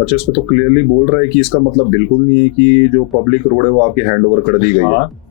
अच्छा, इस पे तो क्लियरली बोल रहा है कि इसका मतलब बिल्कुल नहीं है कि जो पब्लिक रोड है वो आपकी हैंड ओवर कर दी गई है। हाँ,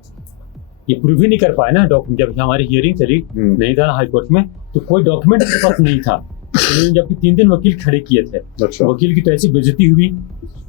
ये प्रूव ही नहीं कर पाए ना डॉक्यूमेंट। जब हमारी हियरिंग चली नहीं था हाई कोर्ट में, तो कोई डॉक्यूमेंट मेरे पास नहीं था। तो जबकि 3 दिन वकील खड़े किए थे। अच्छा, वकील की तो ऐसी बेइज्जती हुई।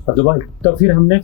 अब दोबारा तो फिर हमने आप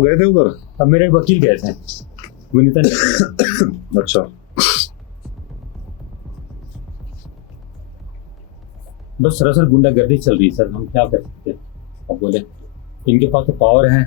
गए थे उधर? अब मेरे वकील गए थे, विनीता ने। अच्छा, बस सरासर गुंडागर्दी चल रही है सर, हम क्या कर सकते हैं। अब बोले इनके पास तो पावर है,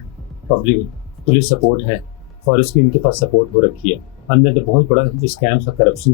पब्लिक पुलिस सपोर्ट है, फॉरेस्ट की इनके पास सपोर्ट हो रखी है। अंदर तो बहुत बड़ा स्कैम्स और करप्शन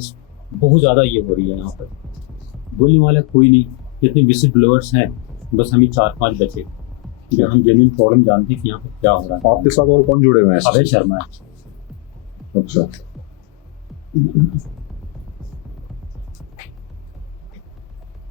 बहुत ज़्यादा ये हो रही है यहाँ पर। बोलने वाला कोई नहीं, जितने विजिल ब्लोअर्स हैं बस हम ही 4-5 बचे जो हम जेन्युइन प्रॉब्लम जानते हैं कि यहाँ पर क्या हो रहा है। आपके साथ और कौन जुड़े हुए हैं? अभय शर्मा है। अच्छा,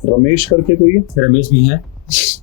रमेश करके कोई है? रमेश भी है,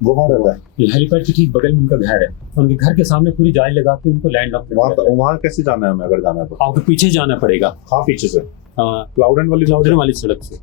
वो कहाँ रहता है? ये हेलीपैड के ठीक बगल में उनका घर है। उनके घर के सामने पूरी जाल लगा के उनको लैंड लॉक वहाँ कैसे जाना है हमें, अगर जाना है तो? आपको पीछे जाना पड़ेगा, हाँ, पीछे से क्लाउडेन वाली सड़क से।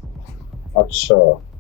अच्छा,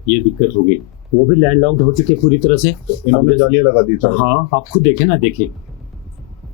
ये दिक्कत होगी। वो भी लैंड लॉक्ड हो चुके पूरी तरह से। इन्होंने जालियां लगा दी था। हाँ, आप खुद देखें ना, देखें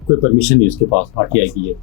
कोई परमिशन नहीं उसके पास आरटीआई की है।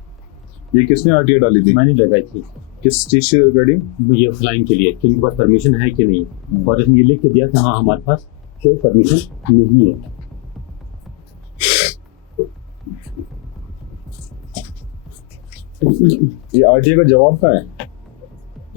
ये किसने आरटीआई डाली थी? मैंने लगाई थी। किस चीज से रिगार्डिंग? ये फ्लाइंग के लिए कि उनके पास परमिशन है कि नहीं, और इसने ये लिख के दिया कि हाँ हमारे पास कोई परमिशन नहीं है। ये आरटीआई का जवाब कहाँ है?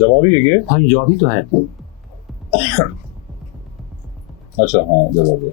जवाब ही है क्या? हाँ, ये जवाब ही तो है। अच्छा हाँ जगह पे।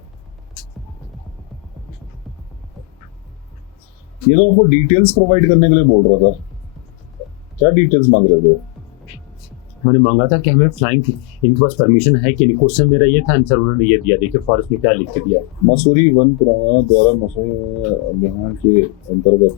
ये तो आपको डिटेल्स प्रोवाइड करने के लिए बोल रहा था, क्या डिटेल्स मांग रहे थे? मैंने मांगा था कि हमें फ्लाइंग की इनके पास परमिशन है कि नहीं। क्वेश्चन मेरा ये था, आंसर उन्होंने ये दिया। देखिए फॉरेस्ट में क्या लिख के दिया। मसूरी वन पुराना द्वारा मसूरी अभियान के अंतर्गत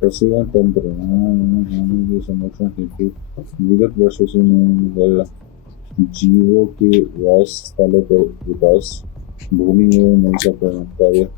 कृषि तंत्र के संरक्षण हेतु विगत वर्षों से जीवों के वास स्थलों पर विकास, भूमि एवं मंचा कार्य।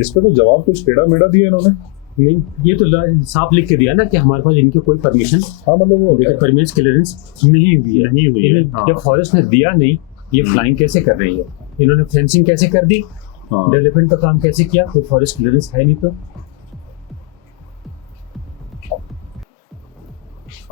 इस पे तो जवाब कुछ टेढ़ा मेढ़ा दिया इन्होंने। नहीं, ये तो साफ लिख के दिया ना कि हमारे पास इनके कोई परमिशन, हाँ मतलब वो परमिशन क्लियरेंस नहीं हुई है। नहीं हुई है, इन्हें जब फॉरेस्ट ने दिया नहीं, ये फ्लाइंग कैसे कर रही है? इन्होंने फेंसिंग कैसे कर दी, डेवलपमेंट का काम कैसे किया? कोई फॉरेस्ट क्लियरेंस है नहीं। तो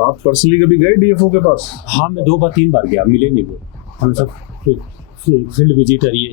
आप पर्सनली कभी गए डीएफओ के पास? हाँ, मैं 2 बार 3 बार गया, मिले नहीं वो। हम सब फील्ड विजिटर, ये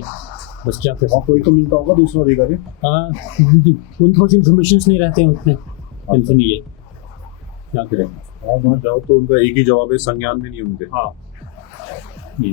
बस क्या कर वहाँ कोई तो मिलता होगा दूसरा अधिकारी। उनके पास इंफॉर्मेशन नहीं रहते हैं उतने, टेंशन नहीं है, क्या करें। हाँ वहाँ जाओ तो उनका एक ही जवाब है, संज्ञान में नहीं उनके। हाँ ये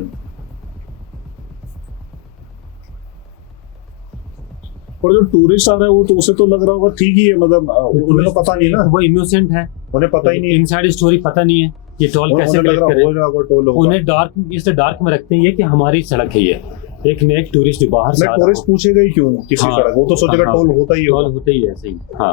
और जो टूरिस्ट आ रहा है वो तो उसे तो लग रहा होगा ठीक ही है, मतलब उन्हें तो पता नहीं ना, वो इनोसेंट है, उन्हें पता ही नहीं है, इनसाइड स्टोरी पता नहीं है ये टोल कैसे उन्हें लग कलेक्ट रहा करें। होगा टोल होगा। उन्हें डार्क, इससे डार्क में रखते हैं ये कि हमारी सड़क है ये। एक नए टूरिस्ट बाहर से आ रहा टूरिस्ट हो, पूछेगा ही क्यों किसी हाँ, सड़क, वो तो सोचेगा हाँ, टोल होता ही टोल होगा। होते ही है, सही। हाँ,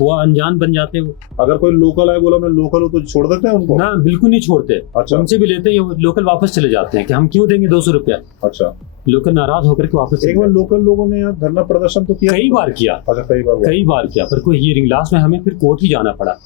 वो अनजान बन जाते हैं वो। अगर कोई लोकल आए बोला मैं लोकल हूँ तो छोड़ देते हैं उनको? ना, बिल्कुल नहीं छोड़ते। अच्छा। उनसे भी लेते हैं, ये लोकल वापस चले जाते हैं कि हम क्यों देंगे 200 रुपया। अच्छा, लोकल नाराज होकर के वापस चले एक बार जाते लोकल लोगों ने यहाँ धरना प्रदर्शन तो हैं। किया, कई बार किया, अच्छा कई बार हुआ। कई बार किया, पर कोई हियरिंग, लास्ट में हमें फिर कोर्ट ही जाना पड़ा।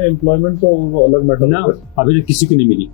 एम्प्लॉयमेंट तो अलग मैटर ना, अभी तक किसी को नहीं मिली।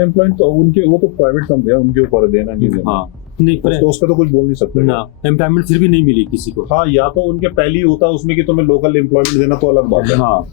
एम्प्लॉयमेंट तो उनके, वो तो प्राइवेट कंपनी है, उनके ऊपर देना नहीं देना। हाँ, नहीं, पर तो उस पर तो कुछ बोल नहीं सकते ना, एम्प्लॉयमेंट फिर भी नहीं मिली किसी को। हाँ, या तो उनके पहले ही होता उसमें कि तुम्हें लोकल एम्प्लॉयमेंट देना तो अलग बात है हाँ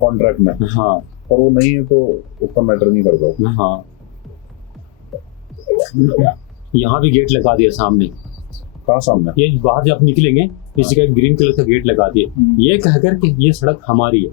कॉन्ट्रैक्ट में, हाँ पर वो नहीं है तो उतना मैटर नहीं करता। हाँ। यहाँ भी गेट लगा दिया सामने, कहाँ सामने? ये बाहर जब निकलेंगे किसी का ग्रीन कलर का गेट लगा दिए, ये कहकर कि ये सड़क हमारी है।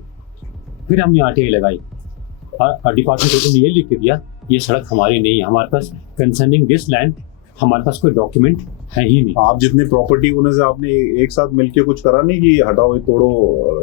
फिर हमने आरटीआई लगाई और डिपार्टमेंट ने ये लिख के दिया ये सड़क हमारी नहीं है, हमारे पास कंसर्निंग दिस लैंड हमारे पास कोई डॉक्यूमेंट है ही नहीं। आप जितने प्रॉपर्टी होने से आपने एक साथ मिलके कुछ करा नहीं कि हटाओ ये तोड़ो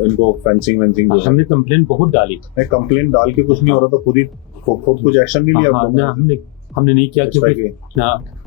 इनको, फेंसिंग वेंसिंग? हमने कंप्लेंट बहुत डाली, कंप्लेन डाल के कुछ नहीं हो रहा तो खुद ही खुद कुछ एक्शन नहीं लिया आप लोगों ने? हमने नहीं किया, क्योंकि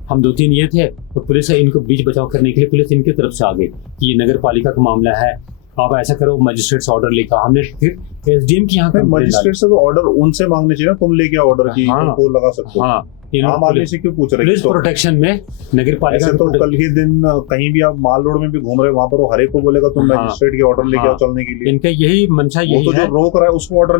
हम 2-3 ये थे तो पुलिस इनको बीच बचाव करने के लिए पुलिस इनके तरफ से आ गई कि ये नगर पालिका का मामला है, आप ऐसा करो, मजिस्ट्रेट से ऑर्डर लेकर। हमने फिर एसडीएम की यहाँ मजिस्ट्रेट से तो ऑर्डर उनसे मांगने चाहिए ना, तुम लेके ऑर्डर की तो लगा सकते हो। हाँ, आम आदमी से क्यों पूछ रहे? पुलिस प्रोटेक्शन में नगर पालिका तो कल के दिन कहीं भी आप माल रोड में भी घूम रहे, वहाँ पर वो हर एक को बोलेगा तुम मजिस्ट्रेट के ऑर्डर लेके आओ चलने के लिए। इनका यही मंशा यही तो जो रोक रहा है उसको ऑर्डर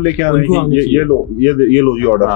लेके आ रहे हैं, ये लो जी ऑर्डर।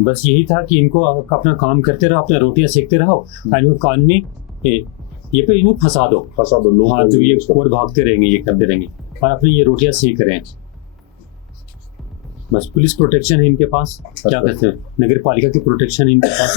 बस यही था कि इनको अपना काम करते रहो, अपना रोटियां सेकते रहो, इनको कानूनी ये पे इनको फंसा दो लोग। हाँ, तो ये कोर्ट भागते रहेंगे, ये करते रहेंगे और अपनी ये रोटियां सेक रहे हैं। बस पुलिस प्रोटेक्शन है इनके पास, क्या कहते हैं, नगर पालिका की प्रोटेक्शन है इनके पास।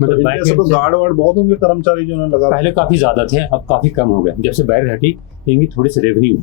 मतलब तो गार्ड वार्ड बहुत होंगे कर्मचारी जो लगा, पहले काफी ज्यादा थे, अब काफी कम हो गए। जब से बैरियर हटी इनकी थोड़ी सी रेवेन्यू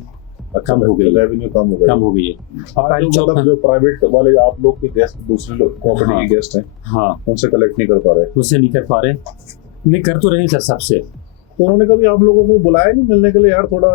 कम हो गई, रेवेन्यू कम हो गई है। जो प्राइवेट वाले आप लोग के गेस्ट, दूसरे लोग प्रॉपर्टी के गेस्ट हैं, हाँ, उनसे कलेक्ट नहीं कर पा रहे, उससे नहीं कर पा रहे, नहीं कर तो रहे सर सबसे। तो उन्होंने कभी आप लोगों को बुलाया नहीं मिलने के लिए, यार थोड़ा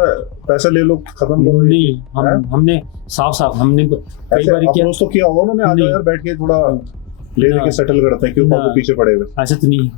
पैसे ले लो खत्म करो? नहीं, हमने साफ हमने कई बार किया तो किया होगा उन्होंने, आ जाओ यार बैठ के थोड़ा ले लेके सेटल करते हैं, क्यों आपको पीछे पड़े हुए? ऐसा तो नहीं।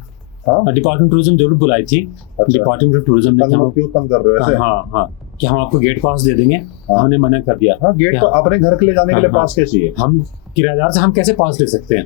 हाँ, डिपार्टमेंट टूरिज्म जरूर बुलाई थी। डिपार्टमेंट ऑफ टूरिज्म ने क्यों तंग कर रहे हो ऐसे? हाँ, कि हम आपको गेट पास दे देंगे, हमने मना कर दिया। हाँ, गेट तो अपने घर के लिए जाने के लिए पास कैसे चाहिए? हम किराएदार से हम कैसे पास ले सकते हैं?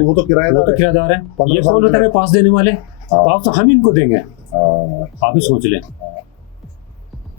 वो तो किराएदार है, ये कौन होता है पास देने वाले? पास तो हम इनको देंगे, आप ही सोच लें।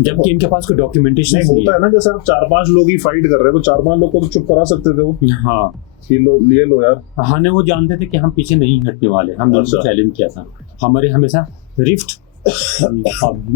जबकि इनके पास कोई डॉक्यूमेंटेशन नहीं होता है ना, जैसे आप 4-5 लोग ही फाइट कर रहे हैं तो 4-5 लोग को तो चुप करा सकते थे वो। हाँ, ले लो यार। हाँ, वो जानते थे कि हम पीछे नहीं हटने वाले, हमने उनको चैलेंज किया था। हमारे हमेशा रिफ्ट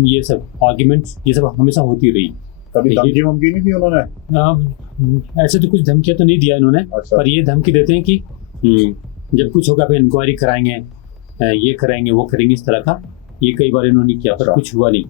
ये सब आर्ग्यूमेंट ये सब हमेशा होती रही। कभी धमकी वमकी नहीं दी उन्होंने? ऐसे तो कुछ धमकियां तो नहीं दिया इन्होंने, पर ये धमकी देते हैं कि जब कुछ होगा फिर इंक्वायरी कराएंगे, ये कराएंगे, वो करेंगे, इस तरह का। ये कई बार इन्होंने किया पर कुछ हुआ नहीं।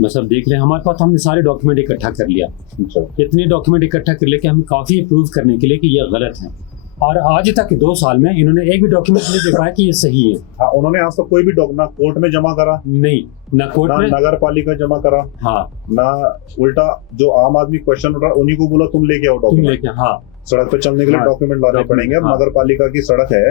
बस अब देख रहे हैं, हमारे पास हमने सारे डॉक्यूमेंट इकट्ठा कर लिया, अच्छा इतने डॉक्यूमेंट इकट्ठा कर लिया कि हम काफ़ी प्रूव करने के लिए कि ये गलत है। और आज तक 2 साल में इन्होंने एक भी डॉक्यूमेंट नहीं दिखाया कि ये सही है। हाँ, उन्होंने आज तक कोई भी ना कोर्ट में जमा करा, नहीं, ना कोर्ट ना में, नगर पालिका जमा करा, हाँ ना उल्टा जो आम आदमी क्वेश्चन उठ रहा उन्हीं को बोला तुम लेके आओ तुम डॉक्यूमेंट। लेके, हाँ सड़क पे चलने के लिए हाँ, डॉक्यूमेंट लाने document, पड़ेंगे। अब हाँ। नगर पालिका की सड़क है,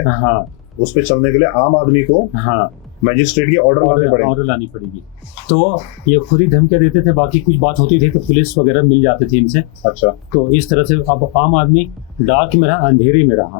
हाँ उस पे चलने के लिए आम आदमी को हाँ मजिस्ट्रेट की ऑर्डर लाने पड़ेंगे। ऑर्डर लानी पड़ेगी। तो ये खुद ही धमकियां देते थे, बाकी कुछ बात होती थी तो पुलिस वगैरह मिल जाती थी इनसे। अच्छा तो इस तरह से अब आम आदमी डार्क में रहा, अंधेरे में रहा।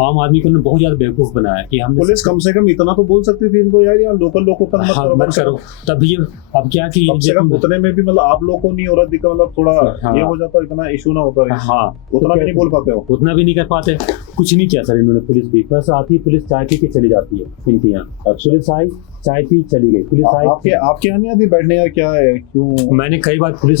आम आदमी को उन्होंने बहुत ज्यादा बेवकूफ बनाया कि हम पुलिस कम से कम इतना तो बोल सकती थी इनको, यार लोकल लोग को तंग मत हाँ, करो, मत करो। तब ये अब क्या कि कम से कम उतने में भी मतलब आप लोग को नहीं हो रहा दिक्कत, मतलब थोड़ा हाँ। ये हो जाता, इतना इशू ना होता रहे। हाँ उतना भी नहीं बोल पाते हो। उतना भी नहीं कर पाते। कुछ नहीं किया सर इन्होंने, पुलिस भी बस आती है, पुलिस चाय पी के चली जाती है इनके यहाँ। पुलिस आई, चाय पी चली गई, पुलिस आई। आपके यहाँ नहीं आती बैठने, यार क्या है क्यों? मैंने कई बार पुलिस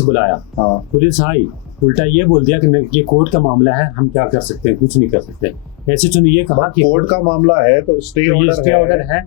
बुलाया, हाँ पुलिस आई, उल्टा ये बोल दिया कि ये कोर्ट का मामला है, हम क्या कर सकते हैं, कुछ नहीं कर सकते। ऐसे चुन ये कहा कि कोर्ट का मामला है तो स्टे ऑर्डर है,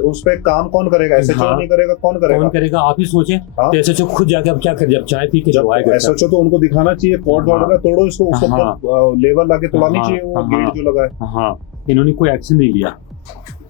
उस पे काम कौन करेगा? एसएचओ हाँ। नहीं करेगा, कौन कौन करेगा? करेगा? आप ही सोचे। हाँ। तो एसएचओ खुद जाके अब क्या कर, जब चाय पी के जो आएगा एसएचओ तो उनको दिखाना चाहिए कोर्ट ऑर्डर है, तोड़ो इसको, उसको हाँ। लेबर लाके तोड़ानी हाँ, चाहिए वो हाँ, गेट जो लगा है। हाँ, इन्होंने कोई एक्शन नहीं लिया।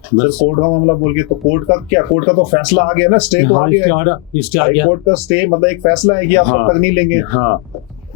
सर कोर्ट का मामला बोल के तो कोर्ट का क्या, कोर्ट का तो फैसला आ गया ना, स्टे तो आ गया है। स्टे आ गया। कोर्ट का स्टे मतलब एक फैसला है कि आप तब तक नहीं लेंगे। हाँ,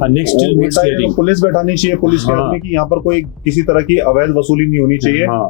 नेक्स्ट उल्टा ये लोग पुलिस बैठानी चाहिए, पुलिस के हाँ। आदमी की यहाँ पर कोई किसी तरह की अवैध वसूली नहीं होनी चाहिए। हाँ,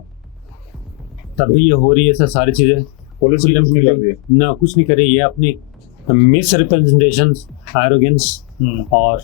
तभी ये हो रही है सर सारी चीजें। पुलिस भी कुछ नहीं कर रही है। ना कुछ नहीं कर रही है, अपनी मिस रिप्रेजेंटेशन, एरोगेंस और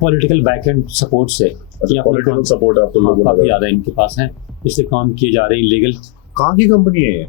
पॉलिटिकल बैकएंड सपोर्ट से ये अपना पॉलिटिकल काम- सपोर्ट है आप लोगों काफी को? ज्यादा इनके पास है, इसलिए काम किए जा रहे हैं इलीगल। कहाँ की कंपनी है ये?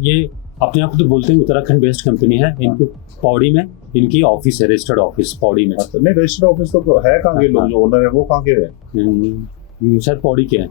ये अपने आप को तो बोलते हैं उत्तराखंड बेस्ड कंपनी है। इनकी पौड़ी में इनकी ऑफिस है, रजिस्टर्ड ऑफिस पौड़ी में। अच्छा, नहीं रजिस्टर्ड ऑफिस तो है कहाँ के लोग जो ओनर है वो कहाँ के है? शायद पौड़ी के हैं।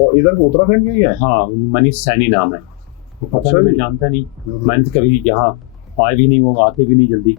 और इधर उत्तराखंड के ही है? हाँ, मनीष सैनी नाम है। पता अच्छा नहीं, मैं जी। जानता नहीं, मैंने तो कभी यहाँ आए भी नहीं, वो आते भी नहीं जल्दी।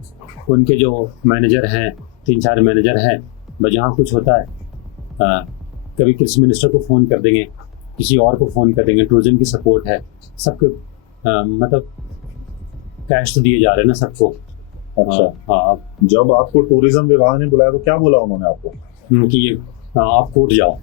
उनके जो मैनेजर हैं, 3-4 मैनेजर हैं, बस जहाँ कुछ होता है कभी कृषि मिनिस्टर को फ़ोन कर देंगे, किसी और को फ़ोन कर देंगे, टूरिज्म की सपोर्ट है सबके, मतलब कैश तो दिए जा रहे हैं ना सबको। अच्छा, हाँ, जब आपको टूरिज्म विभाग ने बुलाया तो क्या बोला उन्होंने आपको? कि ये आप कोर्ट जाओ।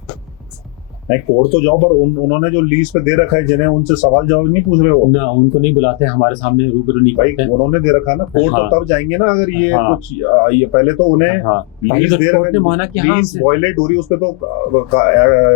नहीं कोर्ट तो जाओ, पर उन्होंने जो लीज पे दे रखा है जिन्हें, उनसे सवाल जवाब नहीं पूछ रहे हो? ना, उनको नहीं बुलाते, हमारे सामने रूबरू नहीं भाई करते। उन्होंने दे रखा है ना, कोर्ट हाँ। तो तब जाएंगे ना अगर ये हाँ। कुछ ये पहले तो उन्हें हाँ, पहले लीज तो दे कोर्ट ने माना कि हाँ, लीज हमसे- वायलेट हो रही है, उस पे तो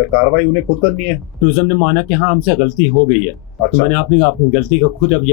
कार्रवाई उन्हें खुद करनी है। टूरिज्म ने माना कि हाँ हमसे गलती हो गई है। तो अच्छा, मैंने अपनी गलती को खुद अब ये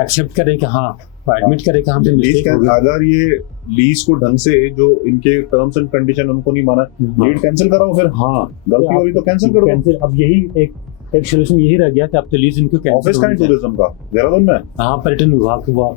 एक्सेप्ट करें कि हाँ, एडमिट करें कि हमसे लीज मिस्टेक हो गई। अगर ये लीज को ढंग से जो इनके टर्म्स एंड कंडीशन उनको नहीं माना, हाँ। लीड कैंसिल कराओ फिर। हाँ, गलती हो रही तो कैंसिल कर दो। कैंसिल। अब यही एक सोल्यूशन यही रह गया कि अब तो लीज इनको ऑफिस कैंसिल का है होनी चाहिए। टूरिज्म का देहरादून में? हाँ, पर्यटन विभाग के वो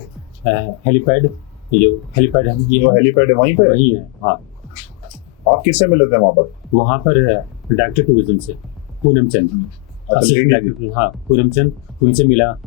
हेलीपैड, जो हेलीपैड है जो हेलीपैड है वहीं पे? वही है। हाँ, आप किससे मिले थे वहां पर? वहाँ पर डायरेक्टर टूरिज्म से पूनम चंद, अच्छा, असिस्टेंट लेडी थी। डायरेक्टर, हाँ पूनम चंद, उनसे मिला।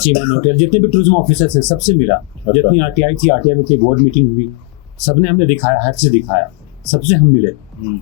चीमन होटल, जितने भी टूरिज्म ऑफिसर्स हैं सबसे मिला। जितनी आरटीआई थी, आरटीआई में की बोर्ड मीटिंग हुई, सबने हमने दिखाया, हाथ से दिखाया, सबसे हम मिले।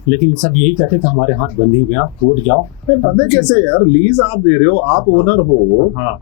लेकिन सब यही कहते कि हमारे हाथ बंधे हुए हैं, आप कोर्ट जाओ। बंदे कैसे यार? लीज आप दे रहे हो, आप ओनर हो, हाँ,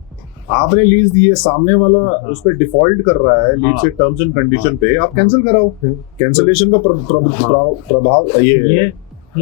आपने लीज दी है, सामने वाला उस पर डिफॉल्ट कर रहा है लीज हाँ। के टर्म्स एंड कंडीशन पे, आप कैंसिल कराओ। कैंसिलेशन का प्रभाव ये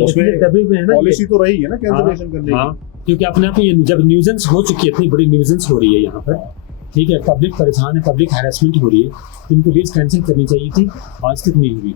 उसमें दबे हुए हैं ना ये। पॉलिसी तो रही है ना कैंसिलेशन करने हाँ, की। क्योंकि अपने आप ही जब न्यूजेंस हो चुकी है, इतनी बड़ी न्यूजेंस हो रही है यहाँ पर, ठीक है, पब्लिक परेशान है, पब्लिक हैरेसमेंट हो रही है, तो इनको लीज कैंसिल करनी चाहिए थी, आज तक नहीं हुई।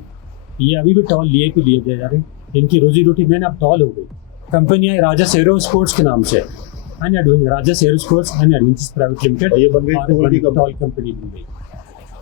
ये अभी भी टॉल लिए पे लिए जा रहे हैं, इनकी रोजी रोटी मैंने अब टॉल हो गई। कंपनियां राजा एरो स्पोर्ट्स के नाम से, Raja Aero Sports and Adventures Private Limited, और ये बन गई टोल की कंपनी। टॉल कंपनी बन गई।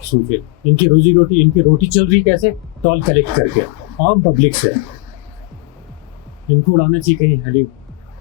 सोचिए, इनकी रोजी रोटी, इनकी रोटी चल रही कैसे? टॉल कलेक्ट करके आम पब्लिक से। इनको उड़ाना चाहिए कहीं, हेली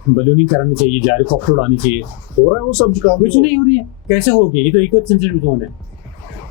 बलूनिंग करानी चाहिए, हेलीकॉप्टर उड़ानी चाहिए। हो रहा है वो सब काम? कुछ नहीं हो रही है, कैसे होगी? ये तो इको सेंसिटिव जोन है।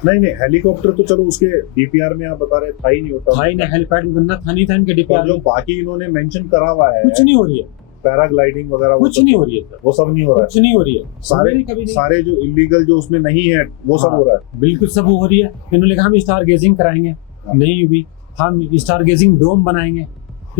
नहीं हेलीकॉप्टर तो चलो उसके डीपीआर में आप बता रहे था ही नहीं होता। भाई ने हेलीपैड में बनना था नहीं था इनके और डीपीआर जो में। बाकी इन्होंने मेंशन करा हुआ है, कुछ नहीं हो रही है, पैराग्लाइडिंग वगैरह, वो कुछ सब- नहीं हो रही है सर, वो सब नहीं हो रहा है। कुछ नहीं हो रही है। सारे हमने कभी नहीं, सारे जो इलीगल जो उसमें नहीं है वो सब हाँ। हो रहा है। बिल्कुल सब हो रही है। इन्होंने कहा हम स्टार गेजिंग कराएंगे, नहीं हुई। हम स्टार गेजिंग डोम बनाएंगे,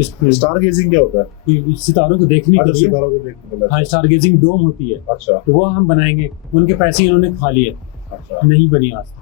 स्टार गेजिंग क्या होता है? सितारों को देखने के अच्छा, लिए। सितारों को देखने के लिए। हाँ, स्टार गेजिंग डोम होती है, अच्छा तो वो हम बनाएंगे। उनके पैसे इन्होंने खा लिए, अच्छा। नहीं बनी आज।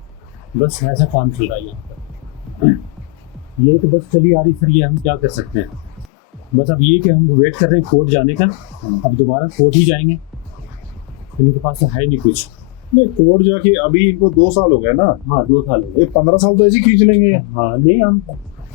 बस ऐसा काम चल रहा है यहाँ पर। ये तो बस चली आ रही सर, ये हम क्या कर सकते हैं। बस अब ये कि हम वेट कर रहे हैं कोर्ट जाने का, अब दोबारा कोर्ट ही जाएंगे, इनके पास तो है नहीं कुछ। नहीं, कोर्ट जाके अभी इनको 2 साल हो गए ना। हाँ 2 साल हो गए। 15 साल तो ऐसे ही खींच लेंगे। हाँ नहीं, हम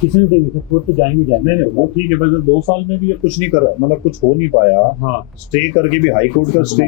किसी ने देंगे सर, कोर्ट तो जाएंगे जाएंगे। नहीं वो ठीक है, पर 2 साल में भी ये कुछ नहीं कर रहा, मतलब कुछ हो नहीं पाया। हाँ स्टे करके भी हाई कोर्ट का स्टे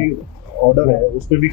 ऑर्डर है, उस पर भी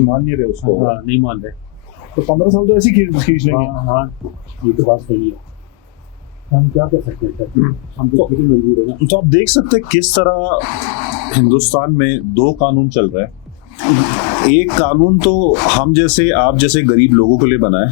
मान नहीं रहे उसको। हाँ नहीं मान रहे, तो 15 साल तो ऐसे ही खींच लेंगे। हाँ ये तो बात सही है। हम क्या कर सकते हैं सर, हम तो खुद ही मजबूर है ना। तो आप देख सकते हैं किस तरह हिंदुस्तान में 2 कानून चल रहे हैं। एक कानून तो हम जैसे आप जैसे गरीब लोगों के लिए बना है,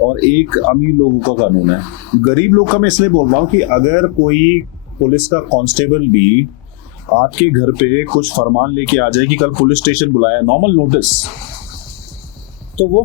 और एक अमीर लोगों का कानून है। गरीब लोग का मैं इसलिए बोल रहा हूँ कि अगर कोई पुलिस का कांस्टेबल भी आपके घर पे कुछ फरमान लेके आ जाए कि कल पुलिस स्टेशन बुलाया, नॉर्मल नोटिस, तो वो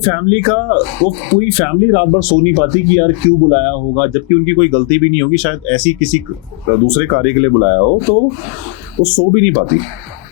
पूरी फैमिली रात भर सो नहीं पाती कि यार क्यों बुलाया होगा, जबकि उनकी कोई गलती भी नहीं होगी, शायद ऐसी किसी दूसरे कार्य के लिए बुलाया हो, तो वो सो भी नहीं पाती।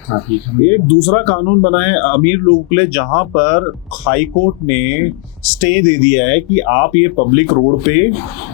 हाँ ठीक है। एक दूसरा कानून बना है अमीर लोगों के लिए, जहां पर हाई कोर्ट ने स्टे दे दिया है कि आप ये पब्लिक रोड पे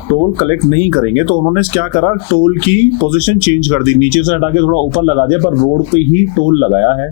टोल कलेक्ट नहीं करेंगे। तो उन्होंने क्या करा, टोल की पोजीशन चेंज कर दी, नीचे से हटा के थोड़ा ऊपर लगा दिया, पर रोड पे ही टोल लगाया है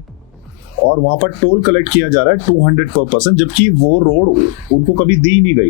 और वहां पर टोल कलेक्ट किया जा रहा है 200 पर पर्सन, जबकि वो रोड उनको कभी दी नहीं गई।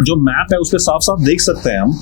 जो मैप है उसपे साफ साफ देख सकते हैं हम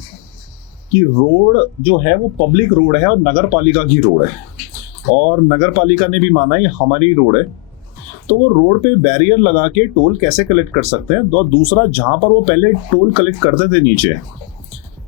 कि रोड जो है वो पब्लिक रोड है और नगर पालिका की रोड है, और नगर पालिका ने भी माना ये हमारी रोड है। तो वो रोड पे बैरियर लगा के टोल कैसे कलेक्ट कर सकते हैं। और दूसरा, जहां पर वो पहले टोल कलेक्ट करते थे नीचे,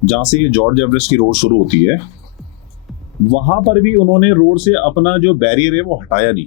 जहां से ये जॉर्ज एवरेस्ट की रोड शुरू होती है, वहां पर भी उन्होंने रोड से अपना जो बैरियर है वो हटाया नहीं।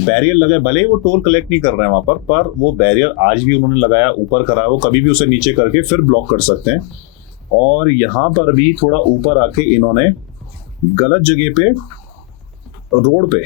बैरियर लगा, भले वो टोल कलेक्ट नहीं कर रहे हैं वहां पर वो बैरियर आज भी उन्होंने लगाया, ऊपर करा, वो कभी भी उसे नीचे करके फिर ब्लॉक कर सकते हैं। और यहाँ पर भी थोड़ा ऊपर आके इन्होंने गलत जगह पे रोड पे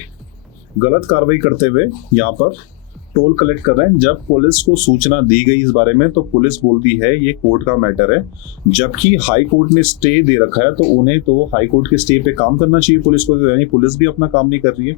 गलत कार्रवाई करते हुए यहाँ पर टोल कलेक्ट कर रहे हैं। जब पुलिस को सूचना दी गई इस बारे में तो पुलिस बोलती है ये कोर्ट का मैटर है, जबकि हाई कोर्ट ने स्टे दे रखा है, तो उन्हें तो हाई कोर्ट के स्टे पे काम करना चाहिए पुलिस को, यानी पुलिस भी अपना काम नहीं कर रही है।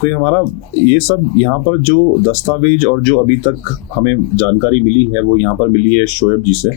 तो ये हमारा ये सब यहाँ पर जो दस्तावेज और जो अभी तक हमें जानकारी मिली है वो यहाँ पर मिली है शोएब जी से।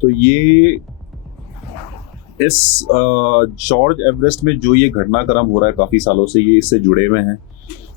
तो ये इस जॉर्ज एवरेस्ट में जो ये घटनाक्रम हो रहा है काफ़ी सालों से, ये इससे जुड़े हुए हैं।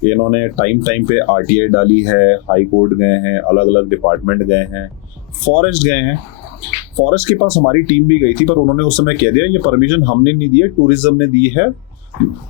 इन्होंने टाइम पे आरटीआई डाली है, हाई कोर्ट गए हैं, अलग अलग डिपार्टमेंट गए हैं, फॉरेस्ट गए हैं। फॉरेस्ट के पास हमारी टीम भी गई थी, पर उन्होंने उस समय कह दिया ये परमिशन हमने नहीं दी है, टूरिज्म ने दी है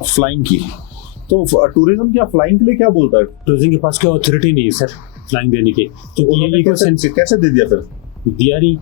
फ्लाइंग की। तो टूरिज्म क्या फ्लाइंग के लिए क्या बोलता है? टूरिज्म के पास कोई अथॉरिटी नहीं है सर फ्लाइंग देने की, क्योंकि कैसे दे दिया? फिर दिया नहीं।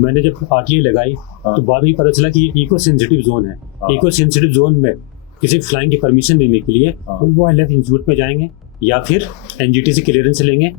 मैंने जब आरटीआई लगाई तो बाद में पता चला कि ये इको सेंसिटिव जोन है। इको सेंसिटिव जोन में किसी फ्लाइंग की परमिशन लेने के लिए वो वाइल्ड लाइफ इंस्टीट्यूट में जाएंगे, या फिर एनजीटी से क्लियरेंस लेंगे,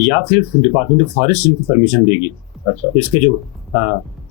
या फिर डिपार्टमेंट ऑफ फॉरेस्ट इनकी परमिशन देगी। अच्छा, इसके जो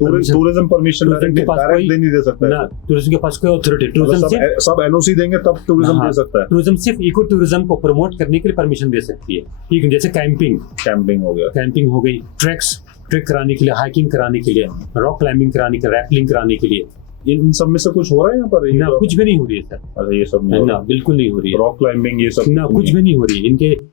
टूरिज्म परमिशन के पास कोई नहीं दे सकता ना, टूरिज्म के पास कोई अथॉरिटी, टूरिज्म सब एनओसी देंगे तब टूरिज्म दे सकता है। टूरिज्म सिर्फ इको टूरिज्म को प्रमोट करने के लिए परमिशन दे सकती है। ठीक है, जैसे कैंपिंग हो गया, कैंपिंग हो गई, ट्रैक कराने के लिए, हाइकिंग कराने के लिए, रॉक क्लाइंबिंग कराने के लिए, रैपलिंग कराने के लिए। इन सब में से कुछ हो रहा है यहाँ पर? ना कुछ भी नहीं हो रही है सर। अच्छा, ये सब नहीं, ना बिल्कुल नहीं हो रही है। रॉक क्लाइंबिंग ये सब ना कुछ भी नहीं हो रही है। इनके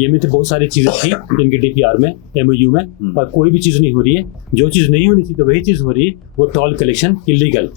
ये में तो बहुत सारी चीजें थी इनके डीपीआर में, एमओयू में, पर कोई भी चीज नहीं हो रही है। जो चीज नहीं होनी चाहिए तो वही चीज हो रही है, वो टोल कलेक्शन इलीगल।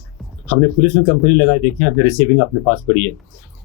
हमने पुलिस में कंपनी लगाई, देखिए हमने रिसीविंग अपने पास पड़ी है।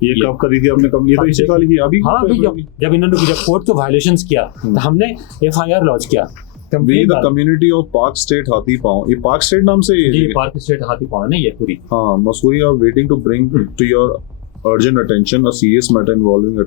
ये कब करी थी आपने कंपनी? ये तो इसी साल की अभी। हाँ भाई, जब इन्होंने जब कोर्ट को वायलेशंस किया तो हमने एफआईआर लॉन्च किया। We the community of Park State Hathipao, ये Park State नाम से जी, Park State Hathipao नहीं है पूरी। हाँ, Mussoorie are waiting to bring to your urgent attention a serious matter involving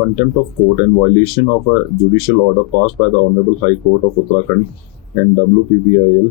contempt of court and violation of a judicial order passed by the Honorable High Court of Uttarakhand and WPBIL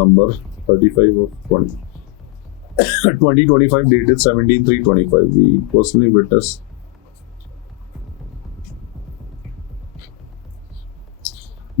number 35 of 2025 dated 17/3/25. We personally witnessed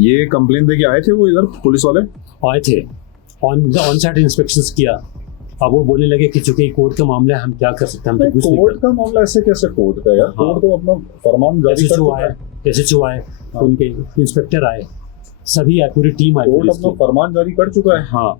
ये complain देके आए थे वो इधर police वाले आए थे, on site inspections किया। अब वो बोलने लगे कि चूंकि कोर्ट का मामला है हम क्या कर सकते हैं, हम तो कुछ नहीं। कोर्ट का मामला ऐसे कैसे कोर्ट का यार? कोर्ट तो अपना फरमान जारी कर चुका है। एसएचओ आए, उनके इंस्पेक्टर आए, सभी आए, पूरी टीम आई, कोर्ट अपना फरमान जारी कर चुका है। हाँ,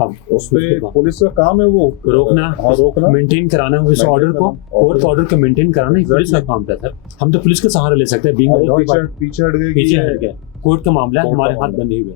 अब उस पे पुलिस का काम है वो रोकना, हाँ, रोकना, मेंटेन कराना, उस maintain ऑर्डर को, करना, कोर्ट ऑर्डर को मेंटेन कराना, ये पुलिस का काम था सर। हम तो पुलिस का सहारा ले सकते हैं, बीइंग और वो पीछे हट गए कि पीछे ये- हट गए। कोर्ट का मामला है, कोर्ट का हमारे हाथ मामला। बंधे हुए।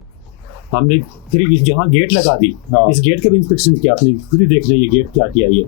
हमने फिर जहाँ गेट लगा दी, हाँ। इस गेट का भी इंस्पेक्शन किया, आपने खुद ही देख लिया ये गेट क्या किया ये,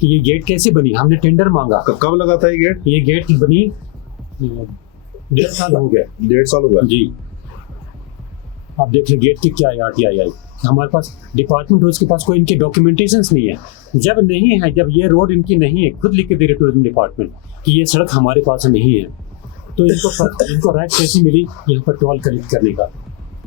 कि ये गेट कैसे बनी। हमने टेंडर मांगा, कब लगा था ये गेट? ये गेट बनी 1.5 साल हो गया 1.5 साल हुआ जी। आप देख लें गेट की क्या RTI आई। हमारे पास डिपार्टमेंट उसके पास कोई इनके डॉक्यूमेंटेशंस नहीं है। जब नहीं है, जब ये रोड इनकी नहीं है, खुद लिख के दे रहे टूरिज्म डिपार्टमेंट कि ये सड़क हमारे पास नहीं है, तो इनको राइट कैसे मिली यहाँ पर टोल कलेक्ट करने का?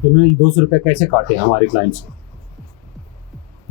इन्होंने 200 रुपये कैसे काटे हमारे क्लाइंट से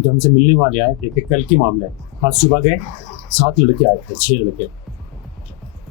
जो हमसे मिलने वाले आए? देखिए कल की मामला है, आज सुबह गए 7 लड़के आए थे, 6 लड़के,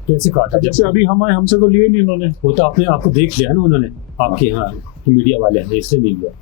कैसे काटा? जैसे अभी हम आए, हमसे तो लिए नहीं इन्होंने। वो तो आपने आपको देख लिया ना उन्होंने, आपके यहाँ की मीडिया वाले हैं, इसलिए नहीं लिया।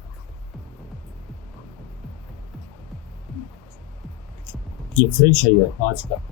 ये फ्रेश है ये आज का,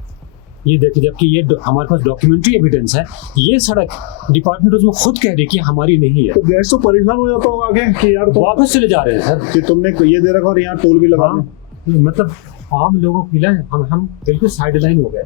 ये देखिए, जबकि ये हमारे पास डॉक्यूमेंट्री एविडेंस है। ये सड़क डिपार्टमेंट उसमें खुद कह रही है कि हमारी नहीं है, तो गैस तो परेशान हो जाता होगा आगे कि यार तो वापस चले जा रहे हैं सर। कि तुमने ये दे रखा और यहाँ टोल भी लगा हाँ, दिया। मतलब आम लोगों को मिला है, हम बिल्कुल साइड लाइन हो गए,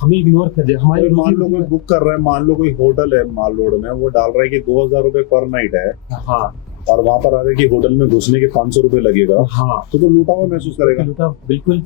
हमें इग्नोर कर दिया। हमारे मान लो कोई बुक कर रहा है, मान लो कोई होटल है माल रोड में, वो डाल रहा है कि 2000 रुपए पर नाइट है, हाँ और वहां पर आगे कि होटल में घुसने के 500 रुपए लगेगा, हाँ, तो लूटा हुआ महसूस करेगा लूटा बिल्कुल।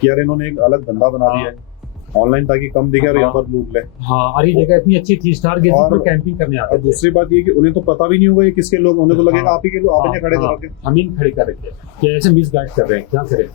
कि यार इन्होंने एक अलग धंधा बना दिया है ऑनलाइन, ताकि कम दिखे और यहाँ पर लूट ले। हाँ, और ये जगह इतनी अच्छी थी, स्टार गेस्ट और- पर कैंपिंग करने आते और थे। दूसरी बात ये कि उन्हें तो पता भी नहीं होगा ये किसके लोग, उन्हें तो लगेगा हाँ। आप ही के लोग, आप इन्हें खड़े हाँ, कर रखे। हम ही खड़े कर रखे कि ऐसे मिस गाइड कर रहे हैं, क्या करें?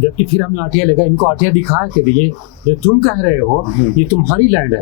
जबकि फिर हमने RTI लगा, इनको RTI दिखाया कि ये तुम कह रहे हो ये तुम्हारी लैंड है,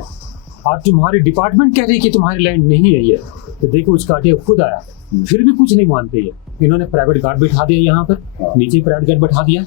और तुम्हारी डिपार्टमेंट कह रही है कि तुम्हारी लैंड नहीं है ये, तो देखो उसका RTI खुद आया, फिर भी कुछ नहीं मानते ये। इन्होंने प्राइवेट गार्ड बिठा दिया यहाँ पर, हाँ। नीचे प्राइवेट गार्ड बिठा दिया,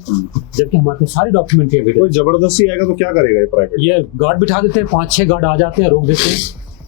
जबकि हमारे पास सारे डॉक्यूमेंट कोई एविडेंस। जबरदस्ती आएगा तो क्या करेगा ये प्राइवेट? ये गार्ड बिठा देते हैं, 5-6 गार्ड आ जाते हैं, रोक देते हैं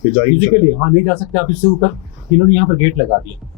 कि जा ही नहीं फिजिकली, हाँ नहीं जा सकते आप इससे ऊपर। इन्होंने यहाँ पर गेट लगा दिया।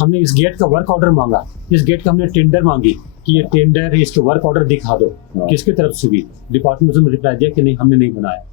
हमने इस गेट का वर्क ऑर्डर मांगा, इस गेट का हमने टेंडर मांगी कि ये टेंडर, इसके वर्क ऑर्डर दिखा दो, हाँ। किसकी तरफ से भी। डिपार्टमेंट ने रिप्लाई दिया कि नहीं, हमने नहीं बनाया।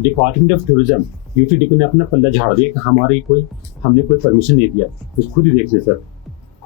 डिपार्टमेंट ऑफ टूरिज्म UTDP ने अपना पल्ला झाड़ दिया कि हमने कोई परमिशन नहीं दिया। तो खुद ही देख ले sir,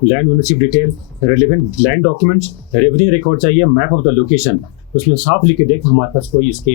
land ownership detail, relevant land documents, revenue record चाहिए, मैप ऑफ द लोकेशन, उसमें साफ लिख के देख हमारे पास कोई इसके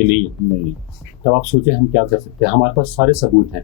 ये नहीं है। नहीं। तब आप सोचें हम क्या कर सकते हैं? हमारे पास सारे सबूत हैं।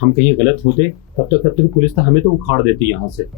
हम कहीं गलत होते तब तक पुलिस तो हमें तो उखाड़ देती यहाँ से।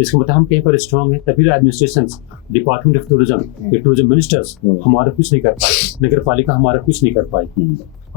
इसका मतलब हम कहीं पर स्ट्रांग है, तभी administration, department of tourism, tourism ministers हमारा कुछ नहीं कर पाए, नगर पालिका हमारा कुछ नहीं कर पाई।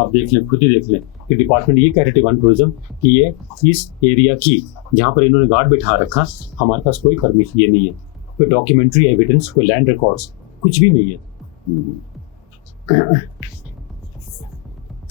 आप देख लें, खुद ही देख लें कि डिपार्टमेंट ये कह रहे वन टूरिज्म कि ये इस एरिया की जहाँ पर इन्होंने गार्ड बिठा रखा, हमारे पास कोई परमिशन ये नहीं है, कोई डॉक्यूमेंट्री एविडेंस, कोई लैंड रिकॉर्ड्स, कुछ भी नहीं है।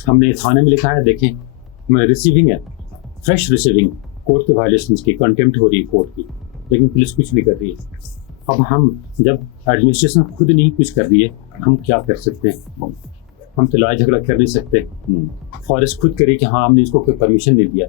हमने थाने में लिखा है, देखें रिसीविंग है, फ्रेश रिसीविंग, कोर्ट के वायलेशंस की कंटेम्प्ट हो रही है कोर्ट की, लेकिन पुलिस कुछ नहीं कर रही है। अब हम जब एडमिनिस्ट्रेशन खुद नहीं कुछ कर रही है, हम क्या कर सकते हैं? हम तो लड़ाई झगड़ा कर नहीं सकते। फॉरेस्ट खुद करे कि हाँ हमने इसको कोई परमिशन नहीं दिया।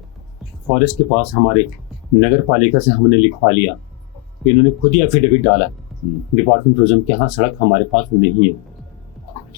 फॉरेस्ट के पास हमारे नगर पालिका से हमने लिखवा लिया, इन्होंने खुद ही एफिडेविट डाला डिपार्टमेंट टूरिज्म के हाँ सड़क हमारे पास नहीं है।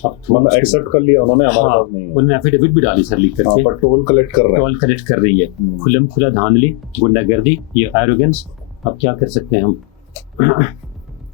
अब मतलब एक्सेप्ट कर लिया उन्होंने, हमारे हाँ, पास नहीं है। उन्होंने एफिडेविट भी डाली सर लिख हाँ, करके, पर टोल कलेक्ट कर रहे हैं। टोल कलेक्ट कर रही है। खुलम खुला धांधली, गुंडागर्दी, ये एरोगेंस, अब क्या कर सकते हैं हम?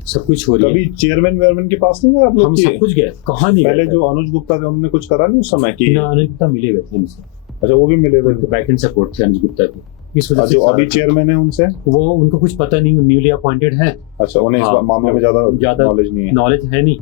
सब कुछ हो रही है। कभी चेयरमैन वेयरमैन के पास नहीं गए आप लोग? हम सब कुछ गए, कहाँ नहीं पहले गए? जो अनुज गुप्ता थे उन्होंने कुछ करा नहीं उस समय की? ना अनुज मिले हुए थे हमसे, अच्छा, वो भी मिले हुए थे। बैक एंड सपोर्ट थे अनुज गुप्ता की, इस वजह से जो अभी चेयरमैन है उनसे, वो उनको कुछ पता नहीं, न्यूली अपॉइंटेड है, अच्छा, उन्हें इस हाँ, मामले में ज्यादा ज्यादा नॉलेज नहीं है। नॉलेज है नहीं,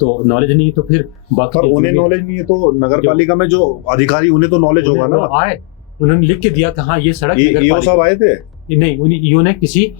तो नॉलेज नहीं तो फिर बाकी पर जो उन्हें भी- नॉलेज नहीं है तो नगर पालिका में जो अधिकारी उन्हें तो नॉलेज होगा उन्हें ना। वो आए, उन्होंने लिख के दिया कि हाँ ये सड़क ईओ नगरपालिका- साहब आए थे? नहीं, उन्हें ईओ ने किसी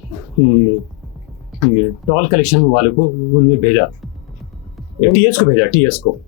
टोल कलेक्शन वाले को उन्हें भेजा, TS को भेजा, TS को,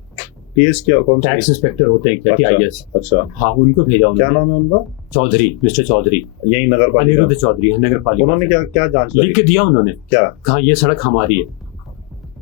टीएस क्या, कौन सा? टैक्स इंस्पेक्टर होते हैं क्या, अच्छा, TIS, अच्छा, हाँ उनको भेजा क्या उन्होंने। नाम है उनका? चौधरी, मिस्टर चौधरी, यही नगर पालिका। अनिरुद्ध चौधरी है नगर पालिका। उन्होंने क्या क्या जांच लिख करी? के दिया उन्होंने, क्या कहा ये सड़क हमारी है।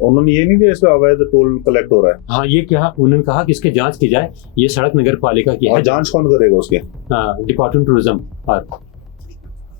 उन्होंने ये नहीं दिया इसमें अवैध टोल कलेक्ट हो रहा है? हाँ ये क्या, उन्होंने कहा कि इसके जांच की जाए, ये सड़क नगर पालिका की और है, जांच कौन करेगा उसके? Department tourism.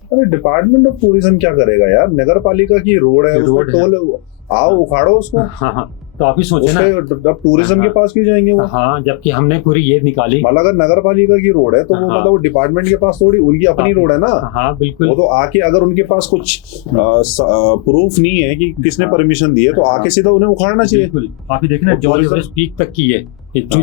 अरे डिपार्टमेंट ऑफ टूरिज्म क्या करेगा यार? नगर पालिका की रोड है, रोड उसमें टोल, आओ उखाड़ो उसको। हाँ हाँ, तो आप ही सोचे ना। अब टूरिज्म के पास क्यों जाएंगे वो? हाँ, जबकि हमने पूरी ये निकाली। मतलब अगर नगर पालिका की रोड है तो वो हाँ। मतलब वो डिपार्टमेंट के पास थोड़ी, उनकी अपनी रोड है ना। हाँ बिल्कुल। वो तो आके अगर उनके पास कुछ प्रूफ नहीं है कि किसने परमिशन दी है, तो आके सीधा उन्हें उखाड़ना चाहिए। बिल्कुल, आप ही देखना जॉर्ज एवरेस्ट पीक तक की है ये टू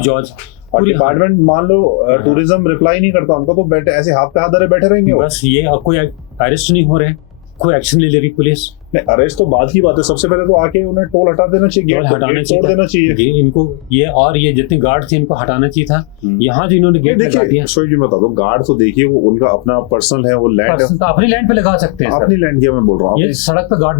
जॉर्ज। और डिपार्टमेंट मान लो टूरिज्म रिप्लाई नहीं करता उनका, तो बैठे ऐसे हाथ पे हाथ धरे बैठे रहेंगे वो। बस ये, कोई अरेस्ट नहीं हो रहे, कोई एक्शन नहीं ले रही पुलिस। नहीं, अरेस्ट तो बात की बात है, सबसे पहले तो आके उन्हें टोल हटा देना चाहिए, टोल हटाना गेट तोड़ देना चाहिए। ये इनको ये और ये जितने गार्ड थे इनको हटाना चाहिए था। यहाँ जो इन्होंने गेट लगा दिया। देखिए सो जी, मैं बता दूं, गार्ड तो देखिए वो उनका अपना पर्सनल है, वो लैंड है, पर्सन तो अपनी लैंड पे लगा सकते हैं अपनी लैंड की मैं बोल रहा हूँ। ये सड़क पे गार्ड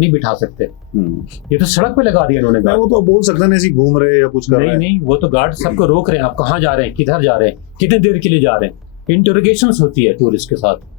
नहीं बिठा सकते, ये तो सड़क पे लगा दिया इन्होंने नहीं, गार्ड। वो तो बोल सकते हैं ऐसे ही घूम रहे हैं या कुछ कर रहे नहीं हैं। नहीं, वो तो गार्ड सबको रोक रहे हैं, आप कहाँ जा रहे हैं, किधर जा रहे हैं, कितने देर के लिए जा रहे हैं। इंटरोगेशंस होती है टूरिस्ट के साथ,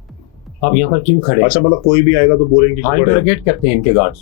आप यहाँ पर क्यों खड़े हैं? अच्छा, मतलब कोई भी आएगा तो बोलेंगे हाँ, कि बड़े- इंटरोगेट करते हैं इनके गार्ड्स।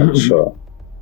अच्छा,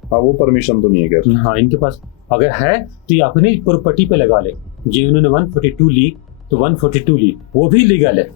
हाँ वो परमिशन तो नहीं है खैर। हाँ, इनके पास अगर है तो ये अपनी प्रॉपर्टी पे लगा ले। जी उन्होंने 142 ली तो 142 ली, वो भी लीगल है।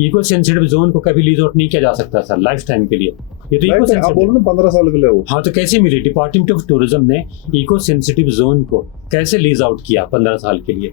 इको सेंसिटिव जोन को कभी लीज आउट नहीं किया जा सकता सर लाइफ टाइम के लिए। ये तो इको आप सेंसिटिव। बोलो ना 15 साल के लिए वो। हाँ, तो कैसे मिली? डिपार्टमेंट ऑफ टूरिज्म ने इको सेंसिटिव जोन को कैसे लीज आउट किया 15 साल के लिए?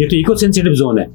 ये तो इको सेंसिटिव जोन है।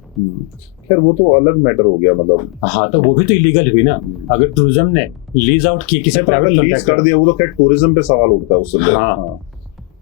खैर वो तो अलग मैटर हो गया, मतलब हाँ, तो वो भी तो इलीगल हुई ना। अगर टूरिज्म ने लीज आउट की किसी प्राइवेट लीज कर कॉन्ट्रैक्टर। दिया, वो तो खैर टूरिज्म पे सवाल उठता है उससे। हाँ।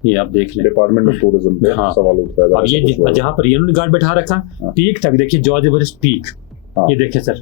ये आप देख लें, डिपार्टमेंट ऑफ टूरिज्म पे हाँ। सवाल उठता है। अब ये जहाँ पर इन्होंने गार्ड बैठा रखा, पीक तक देखिए, जॉर्ज एवरेस्ट पीक, हाँ। ये देखिए सर,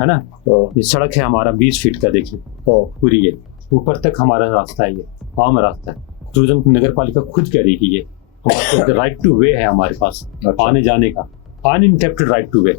है ना, ये सड़क है हमारा 20 फीट का, देखिए पूरी ये ऊपर तक हमारा रास्ता है, ये आम रास्ता है। टूरिज्म नगर पालिका खुद कह रही कि ये हमारे राइट टू वे है हमारे पास, आने जाने का अनइंटरप्टेड राइट टू वे,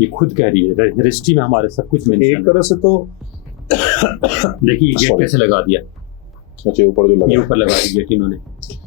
ये खुद कह रही है। रजिस्ट्री में हमारे सब कुछ मेंशन एक है। तरह से तो देखिए ये गेट कैसे लगा दिया, अच्छा ऊपर जो लगा ये ऊपर लगा दी गेट इन्होंने,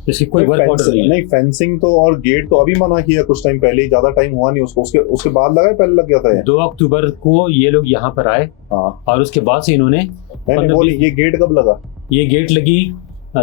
इसकी कोई वर्क ऑर्डर नहीं है। नहीं, फेंसिंग तो और गेट तो अभी मना किया कुछ टाइम पहले ही, ज्यादा टाइम हुआ नहीं उसको, उसके बाद लगा है, पहले लग गया था ये। 2 अक्टूबर को ये लोग यहाँ पर आए, हाँ, और उसके बाद से इन्होंने नहीं बोली ये गेट कब लगा? ये गेट लगी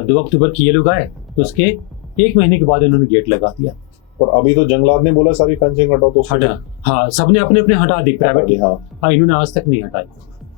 2 अक्टूबर की, ये लोग आए तो उसके 1 महीने के बाद इन्होंने गेट लगा दिया। और अभी तो जंगलात ने बोला सारी फेंसिंग हटाओ, तो हटा, हाँ, सबने अपने अपने हटा दी प्राइवेट। हाँ, हाँ, इन्होंने आज तक नहीं हटाई,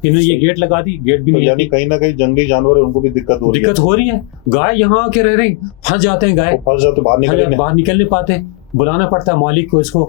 इन्होंने ये गेट लगा दी, गेट भी तो नहीं यानी हटी। कहीं ना कहीं जंगली जानवर है, उनको भी दिक्कत हो रही है। दिक्कत हो रही है, गाय यहाँ आके रह रही, फंस जाते हैं गाय, वो फंस जाते बाहर निकलने। बाहर निकल नहीं पाते, बुलाना पड़ता है मालिक को इसको।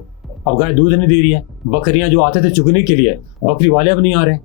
अब गाय दूध नहीं दे रही है, बकरियां जो आते थे चुगने के लिए, बकरी वाले अब नहीं आ रहे।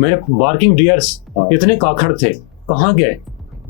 मेरे बार्किंग डियर्स हाँ। इतने काखड़ थे, कहाँ गए?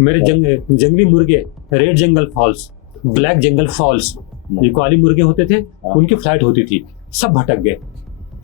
मेरे जंगली मुर्गे, रेड जंगल फॉल्स, ब्लैक जंगल फॉल्स, ये काली मुर्गे होते थे, उनकी फ्लाइट होती थी, सब भटक गए,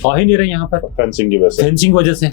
आ ही नहीं रहे यहाँ पर फेंसिंग की वजह से। फेंसिंग वजह से।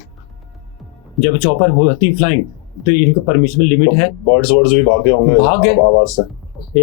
जब चॉपर होती फ्लाइंग तो इनको परमिशन लिमिट है, बर्ड्स भी भाग गए होंगे भाग गए। आवाज से।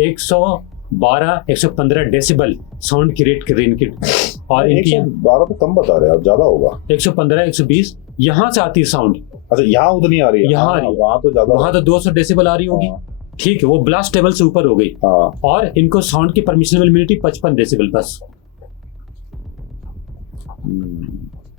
112 115 डेसिबल साउंड क्रिएट कर रही इनकी, और इनकी 112 तो कम बता रहे हैं आप, ज्यादा होगा। 115 120 यहाँ से आती है साउंड, अच्छा, यहाँ उतनी आ रही है? यहाँ आ रही है। वहाँ तो ज्यादा। वहां तो 200 डेसिबल आ रही होगी, ठीक है, वो ब्लास्ट लेवल से ऊपर हो गई। हाँ, और इनको साउंड की परमिशनेबल लिमिट 55 डेसिबल बस।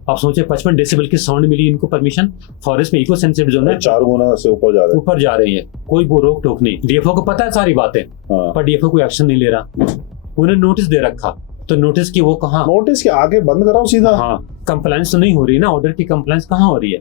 आप सोचे 55 डेसिबल की साउंड मिली इनको परमिशन, फॉरेस्ट में इको सेंसिटिव जोन है, 4 गुना से ऊपर जा रहे ऊपर जा रही है, कोई वो रोक टोक नहीं। डीएफओ को पता है सारी बातें, हैं। हाँ। पर डीएफओ कोई एक्शन नहीं ले रहा। उन्हें नोटिस दे रखा, तो नोटिस की वो कहाँ? नोटिस के आगे बंद कराओ सीधा। हाँ, कंप्लायंस तो नहीं हो रही ना, ऑर्डर की कंप्लायंस कहाँ हो रही है?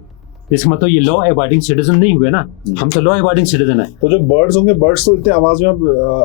इसका मतलब ये लॉ अबाइडिंग सिटीजन नहीं हुए ना, हम तो लॉ अबाइडिंग सिटीजन है। तो जो बर्ड्स होंगे, बर्ड्स तो इतने आवाज में अब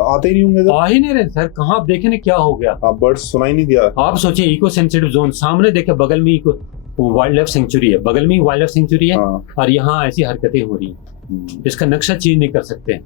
आते ही नहीं होंगे। आ ही नहीं रहे सर, कहाँ? आप देखे ना क्या हो गया। आप बर्ड्स सुनाई नहीं दिया। आप सोचिए इको सेंसिटिव जोन, सामने देखे बगल में इको वाइल्ड लाइफ सेंचुरी है, बगल में ही वाइल्ड लाइफ सेंचुरी है, हाँ। और यहाँ ऐसी हरकतें हो रही हैं। इसका नक्शा चेंज नहीं कर सकते,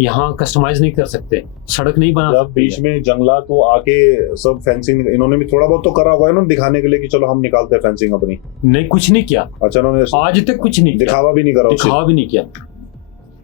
यहाँ कस्टमाइज नहीं कर सकते, सड़क नहीं बना जब सकते। बीच में जंगलात वो आके सब फेंसिंग, इन्होंने भी थोड़ा बहुत तो करा होगा इन्होंने, दिखाने के लिए कि चलो हम निकालते हैं फेंसिंग अपनी। नहीं, कुछ नहीं किया, अच्छा, इन्होंने आज तक कुछ नहीं किया, दिखावा भी नहीं करा उससे। दिखावा भी नहीं किया।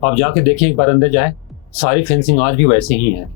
आप जाके देखें एक बार, अंदर जाए, सारी फेंसिंग आज भी वैसे ही है।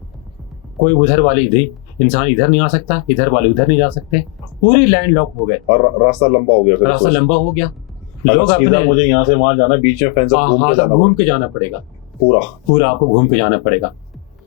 कोई उधर वाले इधर, इंसान इधर नहीं आ सकता, इधर वाले उधर नहीं जा सकते, पूरी लैंड लॉक हो गए, और रास्ता लंबा हो गया फिर रास्ता उससे। लंबा हो गया। अगर लोग सीधा अपने मुझे यहाँ से वहां जाना, बीच में फेंस घूम के जाना पड़ेगा, पूरा आपको घूम के जाना पड़ेगा।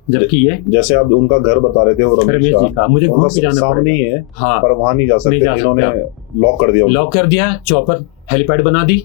जबकि ये जैसे आप उनका घर बता रहे थे वो रमेश जी का, मुझे घूम के जाना सामने ही पड़ेगा। है, हाँ, पर वहां नहीं जा नहीं सकते, जा इन्होंने सकते लॉक कर दिया। लॉक कर दिया, चॉपर हेलीपैड बना दी,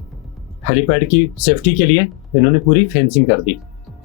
हेलीपैड की सेफ्टी के लिए इन्होंने पूरी फेंसिंग कर दी।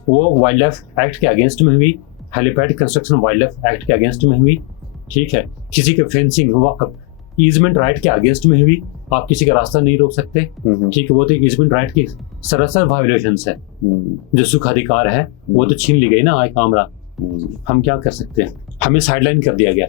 वो वाइल्ड लाइफ एक्ट के अगेंस्ट में हुई, helipad construction wild life act के अगेंस्ट में हुई, ठीक है। किसी के फेंसिंग हुआ, ईजमेंट राइट के अगेंस्ट में भी आप किसी का रास्ता नहीं रोक सकते। ठीक है, वो तो ईजमेंट राइट की सरासर वायोलेशन है। जो सुख अधिकार है वो तो छीन ली गई ना आय कामरा। हम क्या कर सकते हैं, हमें साइडलाइन कर दिया गया।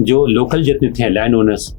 जो लोकल जितने थे लैंड ओनर्स,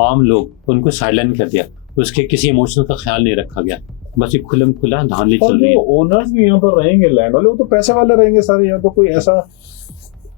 आम लोग, उनको साइडलाइन कर दिया। उसके किसी इमोशन का ख्याल नहीं रखा गया, बस ये खुलम खुला धांधली चल रही है। ओनर्स भी यहाँ पर रहेंगे, लैंड वाले, वो तो पैसे वाले रहेंगे सारे। यहाँ तो कोई ऐसा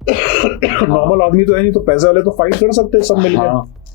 नॉर्मल आदमी तो है नहीं, तो पैसे वाले तो फाइट कर सकते हैं सब मिलकर।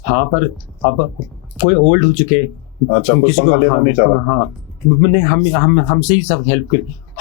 हाँ, पर अब कोई ओल्ड हो चुके, अच्छा, कोई पंगा लेना नहीं चाह रहा। हाँ, मैंने हम हमसे ही सब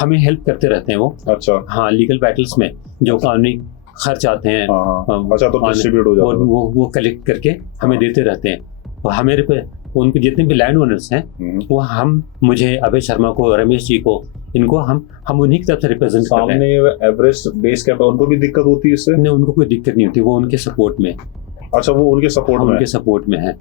हमें हेल्प करते रहते हैं वो। अच्छा, हाँ, लीगल बैटल्स में जो कानूनी खर्च आते हैं, अच्छा, तो डिस्ट्रीब्यूट हो जाता है, वो कलेक्ट करके हमें देते रहते हैं। और हमारे पे उनके जितने भी लैंड ओनर्स हैं वो मुझे अभय शर्मा को, रमेश जी को, इनको हम उन्हीं की तरफ से रिप्रेजेंट कर रहे हैं। सामने एवरेस्ट बेस कैंप, उनको भी दिक्कत होती है इससे? नहीं, उनको कोई दिक्कत नहीं होती, वो उनके सपोर्ट में। अच्छा, वो उनके सपोर्ट में, उनके सपोर्ट में है,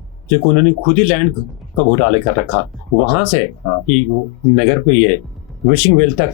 क्योंकि उन्होंने खुद ही लैंड का घोटाला कर रखा। वहां से कि वो नगर पे ये विशिंग वेल तक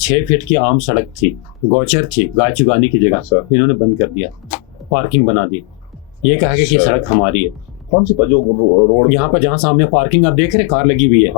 6 फीट की आम सड़क थी, गौचर थी, गाय चुगाने की जगह, इन्होंने बंद कर दिया, पार्किंग बना दी। ये कहा गया कि सड़क हमारी है। कौन सी जो रोड यहाँ पर जहाँ सामने पार्किंग आप देख रहे, कार लगी हुई है,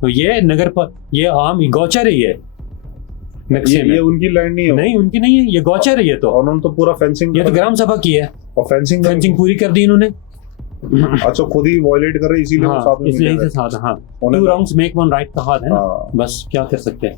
तो ये नगर पर ये आम गौचर है। ये उनकी लैंड नहीं है? नहीं, उनकी नहीं है, ये गौचर है। ये तो उन्होंने तो पूरा फेंसिंग, ये तो ग्राम सभा की है, और फेंसिंग पूरी कर दी इन्होंने। अच्छा, खुद ही वायलेट कर रहे, इसीलिए वो साथ में, इसलिए से साथ। हाँ, 2 wrongs make 1 right कहा है ना। बस क्या कर सकते हैं।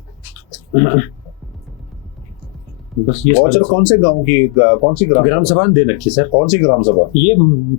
बस ये कौन से गांव की, कौन सी ग्राम सभा दे रखी सर? कौन सी ग्राम सभा? ये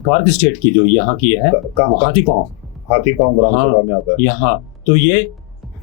पार्क स्टेट की जो यहाँ की है, हाथीपांव ग्राम सभा में आता है यहाँ। तो ये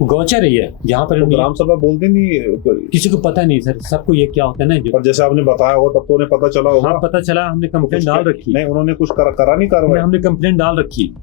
गौचर है, ये जहाँ पर ग्राम सभा बोलते नहीं, किसी को पता नहीं सर, सबको ये क्या होता है ना। पर जैसे आपने बताया होगा तब तो उन्हें पता चला होगा। हाँ, पता चला, हमने कंप्लेंट डाल रखी। नहीं, उन्होंने कुछ करा नहीं कार्रवाई? हमने कंप्लेंट डाल रखी।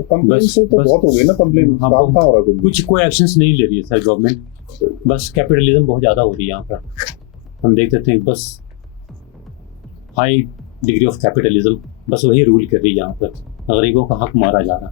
कंप्लेंट से तो बहुत हो गई ना, कंप्लेंट कहाँ हो रहा है? कुछ कोई एक्शंस नहीं ले रही है सर गवर्नमेंट। बस कैपिटलिज्म बहुत ज्यादा हो रही है यहाँ पर। हम देखते थे बस हाई डिग्री ऑफ कैपिटलिज्म, बस वही रूल कर रही है यहाँ पर। गरीबों का हक मारा जा रहा,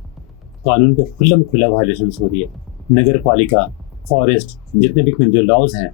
कानून के खुल्लम खुला वायलेशन हो रही है। नगर पालिका, फॉरेस्ट, जितने भी जो लॉज हैं,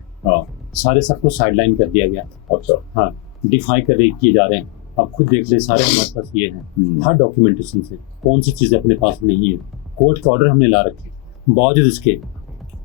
सारे सबको साइडलाइन कर दिया गया। अच्छा, हाँ, डिफाई कर किए जा रहे हैं। आप खुद देख ले, सारे हमारे पास ये हैं, हर डॉक्यूमेंटेशन से कौन सी चीज़ें अपने पास नहीं है। कोर्ट का ऑर्डर हमने ला रखे, बावजूद इसके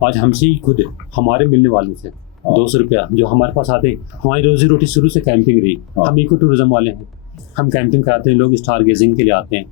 आज हमसे ही खुद हमारे मिलने वालों से 200 रुपया जो हमारे पास आते। हमारी रोजी रोटी शुरू से कैंपिंग रही। हम इको टूरिज्म वाले हैं, हम कैंपिंग कराते हैं। लोग स्टार गेजिंग के लिए आते हैं,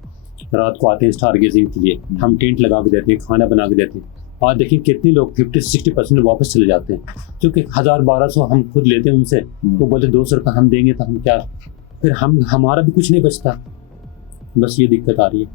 रात को आते हैं स्टार गेजिंग के लिए। हम टेंट लगा के देते हैं, खाना बना के देते हैं। आज देखिए कितने लोग 50-60% वापस चले जाते हैं, क्योंकि 1000-1200 हम खुद लेते हैं उनसे। वो बोलते 200 रुपये हम देंगे तो हम क्या, फिर हमारा भी कुछ नहीं बचता। बस ये दिक्कत आ रही है।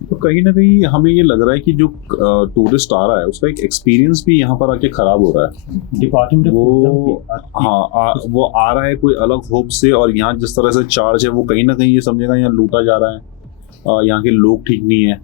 तो कहीं ना कहीं हमें ये लग रहा है कि जो टूरिस्ट आ रहा है उसका एक एक्सपीरियंस भी यहाँ पर आके खराब हो रहा है। डिपार्टमेंट वो आ रहा है कोई अलग होप से, और यहाँ जिस तरह से चार्ज है वो कहीं ना कहीं ये समझेगा यहाँ लूटा जा रहा है, यहाँ के लोग ठीक नहीं है।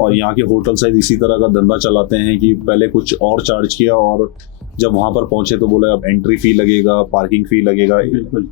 और यहाँ के होटल शायद इसी तरह का धंधा चलाते हैं कि पहले कुछ और चार्ज किया और जब वहाँ पर पहुंचे तो बोला अब एंट्री फी लगेगा, पार्किंग फी लगेगा। बिल्कुल,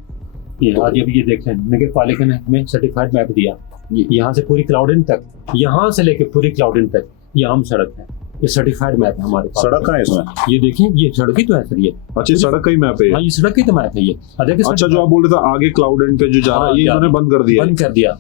ये आज अभी ये देखें, नगर पालिका ने हमें सर्टिफाइड मैप दिया। यहाँ से पूरी क्लाउडन तक, यहाँ से लेके पूरी क्लाउडन तक ये आम सड़क है। ये सर्टिफाइड मैप है हमारे पास। सड़क का है इसमें? ये देखिए, ये सड़क ही तो है सर ये। अच्छा, सड़क का ही मैप है? हाँ, ये सड़क ही तो मैप है ये। अच्छा, जो आप बोल रहे थे आगे क्लाउडन पे जो जा रहा है, ये इन्होंने बंद कर दिया।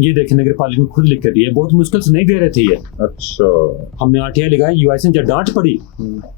ये देखिए, नगर पालिका ने खुद लिख कर दिया, बहुत मुश्किल से नहीं दे रहे थे ये। अच्छा, हमने RTI लगाई, यूआईएन जब डांट पड़ी।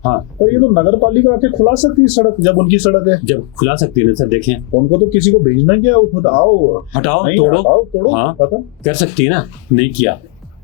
हाँ, पर ये तो नगर पालिका आके खुला सकती है सड़क, जब उनकी सड़क है, जब खुला सकती है ना सर। देखें, उनको तो किसी को भेजना क्या, वो खुद आओ, हटाओ, तोड़ो। हाँ, कर सकती है ना, नहीं किया।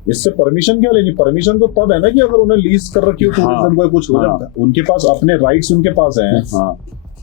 इससे परमिशन क्या लेनी? परमिशन तो तब है ना कि अगर उन्हें लीज कर रखी हो टूरिज्म को, कुछ हो जाता है। उनके पास अपने राइट्स उनके पास हैं।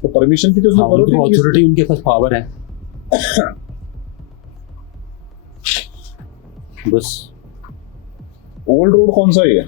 तो परमिशन की तो अथॉरिटी उनके पास पावर है। बस ओल्ड रोड कौन सा है?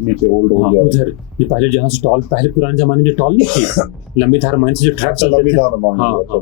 नीचे ओल्ड रोड उधर, ये पहले जहाँ से टॉल, पहले पुराने जमाने में टॉल नहीं थी, लंबी धार माइन से जो ट्रैक चलते थे।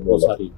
वो सारी।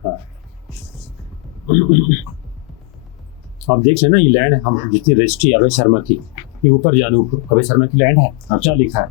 आप देख रहे हैं ना, ये लैंड हम जितनी रजिस्ट्री अभय शर्मा की, ये ऊपर जाने अभय शर्मा की लैंड है। अच्छा, लिखा है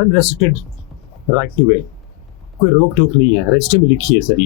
अनरेस्ट्रिक्टेड राइट टू वे, कोई रोक टोक नहीं है, रजिस्ट्री में लिखी है सर।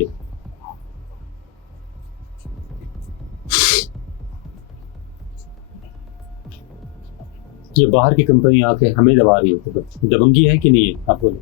ये बाहर की कंपनी आके हमें दबा रही है, तो दबंगी है कि नहीं है आप बोलो?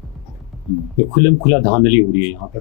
ये खुलम खुला धांधली हो रही है यहाँ पर।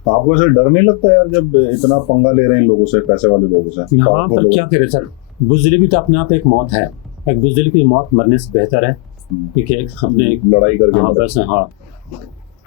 तो आपको ऐसा डर नहीं लगता यार जब इतना पंगा ले रहे हैं इन लोगों से, पैसे वाले लोगों से? यहाँ पर क्या करे सर, बुज़दिली भी तो अपने आप एक मौत है। एक बुज़दिली की मौत मरने से बेहतर है कि एक अपने लड़ाई करके हाँ बस हाँ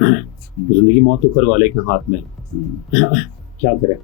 जिंदगी मौत ऊपर वाले के हाथ में। क्या करे,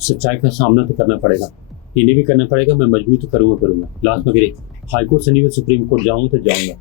सच्चाई का सामना तो करना पड़ेगा, इन्हें भी करना पड़ेगा। मैं मजबूर तो करूँगा लास्ट में करी हाई कोर्ट से नहीं मैं सुप्रीम कोर्ट जाऊँगा तो जाऊँगा,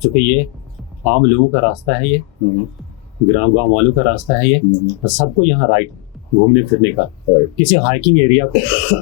क्योंकि ये आम लोगों का रास्ता है, ये गाँव वालों का रास्ता है, ये तो सबको यहाँ राइट घूमने फिरने का। किसी हाइकिंग एरिया को,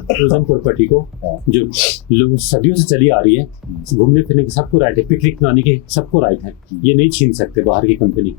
टूरिज्म प्रॉपर्टी को जो लोग सदियों से चली आ रही है, घूमने फिरने की सबको राइट है, पिकनिक मनाने की सबको राइट है। ये नहीं छीन सकते बाहर की कंपनी।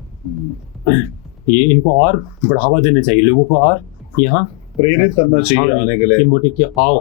ये इनको और बढ़ावा देना चाहिए, लोगों को और यहाँ प्रेरित करना चाहिए आने के लिए, मोटी कि आओ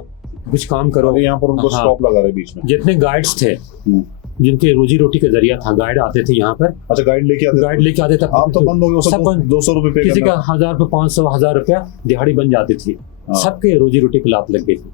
कुछ काम करो। यहाँ पर उनको स्टॉप लगा रहे बीच में। जितने गाइड्स थे जिनके रोजी रोटी का जरिया था, गाइड आते थे यहाँ पर। अच्छा, गाइड लेके आते थे। आप तो बंद हो गए, सब बंद। 200 रुपए पे किसी का 1000 रुपये 500 1000 रुपया दिहाड़ी बन जाती थी। सबके रोजी रोटी को लात लग गई थी।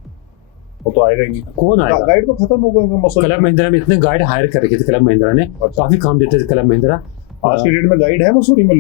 वो तो आएगा ही नहीं, कौन आएगा? गाइड तो खत्म हो गया। क्लब महिंद्रा में इतने गाइड हायर कर रखे थे, क्लब महिंद्रा ने काफी काम देते थे। क्लब महिंद्रा आज के डेट में गाइड है मसूरी में?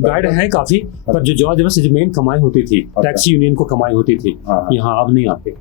गाइड है काफी, पर जो जॉर्ज एवरेस्ट मेन कमाई होती थी, टैक्सी यूनियन को कमाई होती थी, यहाँ अब नहीं आते।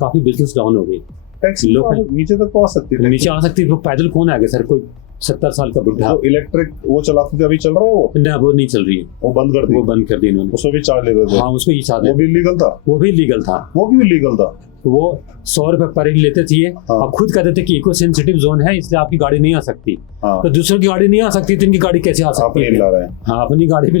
काफी बिजनेस डाउन हो गई। टैक्सी नीचे तक तो आ सकती है, नीचे आ सकती है। पैदल कौन आएगा सर? कोई 70 साल का बुढ़ा। इलेक्ट्रिक वो चलाते थे, अभी चल रहा है वो? नहीं, वो नहीं चल रही है, वो बंद कर दी। वो बंद कर दी इन्होंने। उसमें भी चार्ज लेते थे। हाँ, उसको ही चार्ज। वो भी लीगल था? वो भी लीगल था। वो भी लीगल था। वो 100 रुपए पर ही लेते थे। अब खुद कहते थे कि इको सेंसिटिव जोन है, इसलिए आपकी गाड़ी नहीं आ सकती। तो दूसरों की गाड़ी नहीं आ सकती तो इनकी गाड़ी कैसे आ सकती है? हाँ, अपनी गाड़ी भी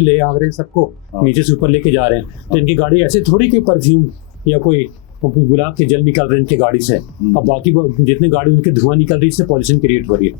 ले आ रहे हैं, सबको नीचे से ऊपर लेके जा रहे हैं। तो इनकी गाड़ी ऐसे थोड़ी कोई परफ्यूम या कोई गुलाब के जल निकल रहे हैं इनकी गाड़ी से। अब बाकी जितने गाड़ी उनके धुआं निकल रही है, इससे पॉल्यूशन क्रिएट हो रही है।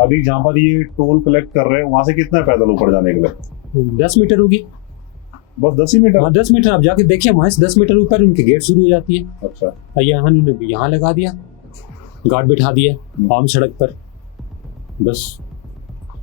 अभी जहाँ पर ये टोल कलेक्ट कर रहे हैं वहां से कितना पैदल ऊपर जाने के लिए? 10 मीटर होगी, बस 10 ही मीटर। हाँ 10 मीटर। आप जाके देखिए, वहां से 10 मीटर ऊपर उनकी गेट शुरू हो जाती है। अच्छा, यहाँ लगा दिया, गार्ड बिठा दिया आम सड़क पर। बस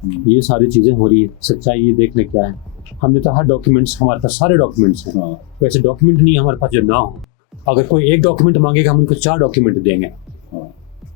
ये सारी चीजें हो रही है। सच्चाई ये देखने क्या है, हमने तो हर डॉक्यूमेंट्स, हमारे पास सारे डॉक्यूमेंट्स हैं। वैसे डॉक्यूमेंट नहीं हमारे पास जो ना हो। अगर कोई एक डॉक्यूमेंट मांगेगा, हम उनको 4 डॉक्यूमेंट देंगे।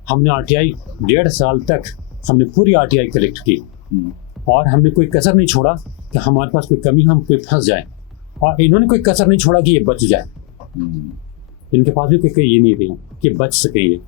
हमने आरटीआई 1.5 साल तक हमने पूरी आरटीआई कलेक्ट की, और हमने कोई कसर नहीं छोड़ा कि हमारे पास कोई कमी, हम कोई फंस जाए। और इन्होंने कोई कसर नहीं छोड़ा कि ये बच जाए। इनके पास भी कोई ये नहीं रही कि बच सके ये।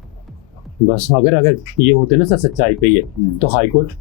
बस अगर ये होते ना सर सच्चाई पे ये, तो हाई कोर्ट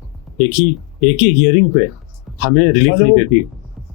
एक ही हियरिंग पे हमें रिलीफ नहीं देती।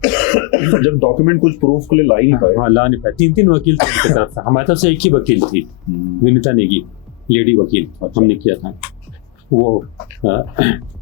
जब डॉक्यूमेंट कुछ प्रूफ के लिए ला ही नहीं पाए। हाँ, ला नहीं पाए। 3 वकील थे उनकी तरफ से, हमारे तरफ से एक ही वकील थी, विनीता नेगी, लेडी वकील। हमने किया था। वो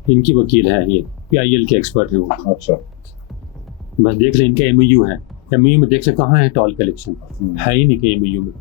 इनकी वकील है, ये PIL के एक्सपर्ट है वो। अच्छा, बस देख ले, इनका MOU है। MOU में देख ले कहाँ है टोल कलेक्शन, है ही नहीं कि MOU में।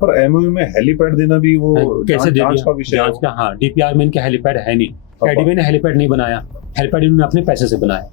पर MOU में हेलीपैड देना भी वो कैसे दे जांच का विषय है। जांच का, हाँ। DPR में इनका हेलीपैड है नहीं। एडीबी ने हेलीपैड नहीं बनाया, हेलीपैड इन्होंने अपने पैसे से बनाया।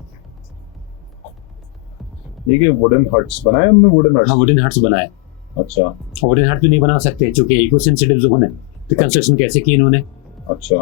ये वुडन हट्स बनाए हमने? Wooden huts? हाँ, वुडन हट्स बनाए। अच्छा, वुडन हट भी नहीं बना सकते क्योंकि इको सेंसिटिव जोन है। तो कंस्ट्रक्शन कैसे की इन्होंने? अच्छा।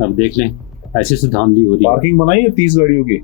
अब देख लें, ऐसे से धांधली हो रही है। पार्किंग बनाई है 30 गाड़ियों की?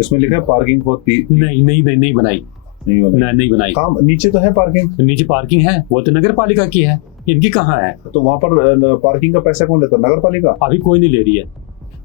इसमें लिखा है पार्किंग फॉर 30। नहीं बनाई। नहीं बनाई। काम नीचे तो है पार्किंग? नीचे पार्किंग है, वो तो नगर पालिका की है, इनकी कहाँ है? तो वहाँ पर पार्किंग का पैसा कौन लेता है? नगर पालिका? अभी कोई नहीं ले रही है।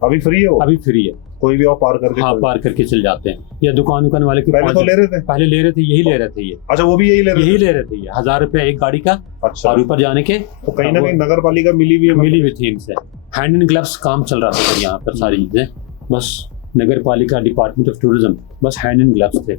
अभी फ्री है वो? अभी फ्री है, कोई भी पार करके? हाँ, पार करके चल जाते हैं। या दुकान वाले के पहले तो ले रहे थे? पहले ले रहे थे, यही ले रहे थे ये। अच्छा, वो भी यही ले रहे थे? ये 1000 रुपया एक गाड़ी का। अच्छा। और ऊपर जाने के तो कहीं ना कहीं नगर पालिका मिली हुई थी इनसे। हैंड इन ग्लव्स काम चल रहा था यहाँ पर, सारी चीजें। बस नगर पालिका, डिपार्टमेंट ऑफ टूरिज्म, बस हैंड इन ग्लव्स थे।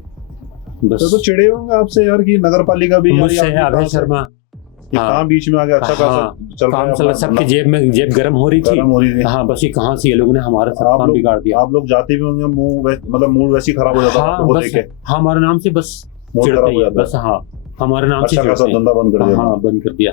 बस तो चिड़े होंगे आपसे यार कि नगर पालिका भी अभय शर्मा कहाँ बीच में आ गया? अच्छा चल रहा है, सबकी जेब गर्म हो रही थी। हाँ, बस ये कहाँ से ये लोगों ने हमारा सब काम बिगाड़ दिया। आप लोग जाते भी होंगे, मतलब मूड वैसे ही खराब हो जाता है वो देख के। हमारे नाम से बस चिढ़ते हैं बस। हाँ, हमारे नाम से धंधा बंद कर दिया। हाँ, बंद कर दिया।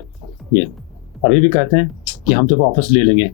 ये अभी भी कहते हैं कि हम तो वापस ले लेंगे,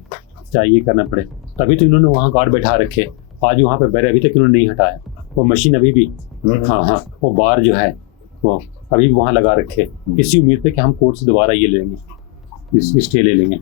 चाहे ये करना पड़े। तभी तो इन्होंने वहाँ गार्ड बैठा रखे। आज वहाँ पे बैठे, अभी तक इन्होंने नहीं हटाया वो मशीन। अभी भी हाँ, वो बार जो है वो अभी भी वहाँ लगा रखे, इसी उम्मीद पे कि हम कोर्ट से दोबारा ये लेंगे, स्टे ले लेंगे।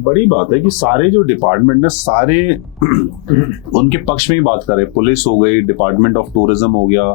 बड़ी बात है कि सारे जो डिपार्टमेंट ने सारे उनके पक्ष में ही बात करें। पुलिस हो गई, डिपार्टमेंट ऑफ टूरिज्म हो गया,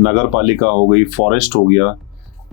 नगर पालिका हो गई, फॉरेस्ट हो गया,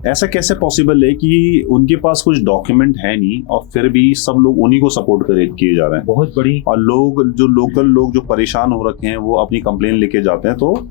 ऐसा कैसे पॉसिबल है कि उनके पास कुछ डॉक्यूमेंट है नहीं और फिर भी सब लोग उन्हीं को सपोर्ट किए जा रहे हैं? बहुत बड़ी और लोग जो लोकल लोग जो परेशान हो रखे हैं वो अपनी कंप्लेन लेके जाते हैं, तो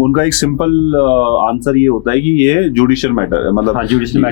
उनका एक सिंपल आंसर ये होता है कि ये जुडिशियल मैटर है, मतलब जुडिशियल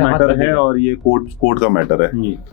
मैटर है और ये कोर्ट का मैटर है,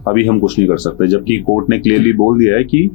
अभी हम कुछ नहीं कर सकते। जबकि कोर्ट ने क्लियरली बोल दिया है कि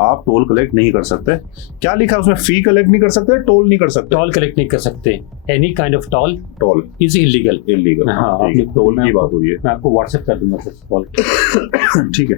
आप टोल कलेक्ट नहीं कर सकते। क्या लिखा है उसमें? फी कलेक्ट नहीं कर सकते, टोल नहीं कर सकते। टोल कलेक्ट नहीं कर सकते। Any kind of toll is illegal. हाँ, हाँ, टोल की बात हो रही है। मैं आपको व्हाट्सएप कर दूंगा सर कॉल। ठीक है।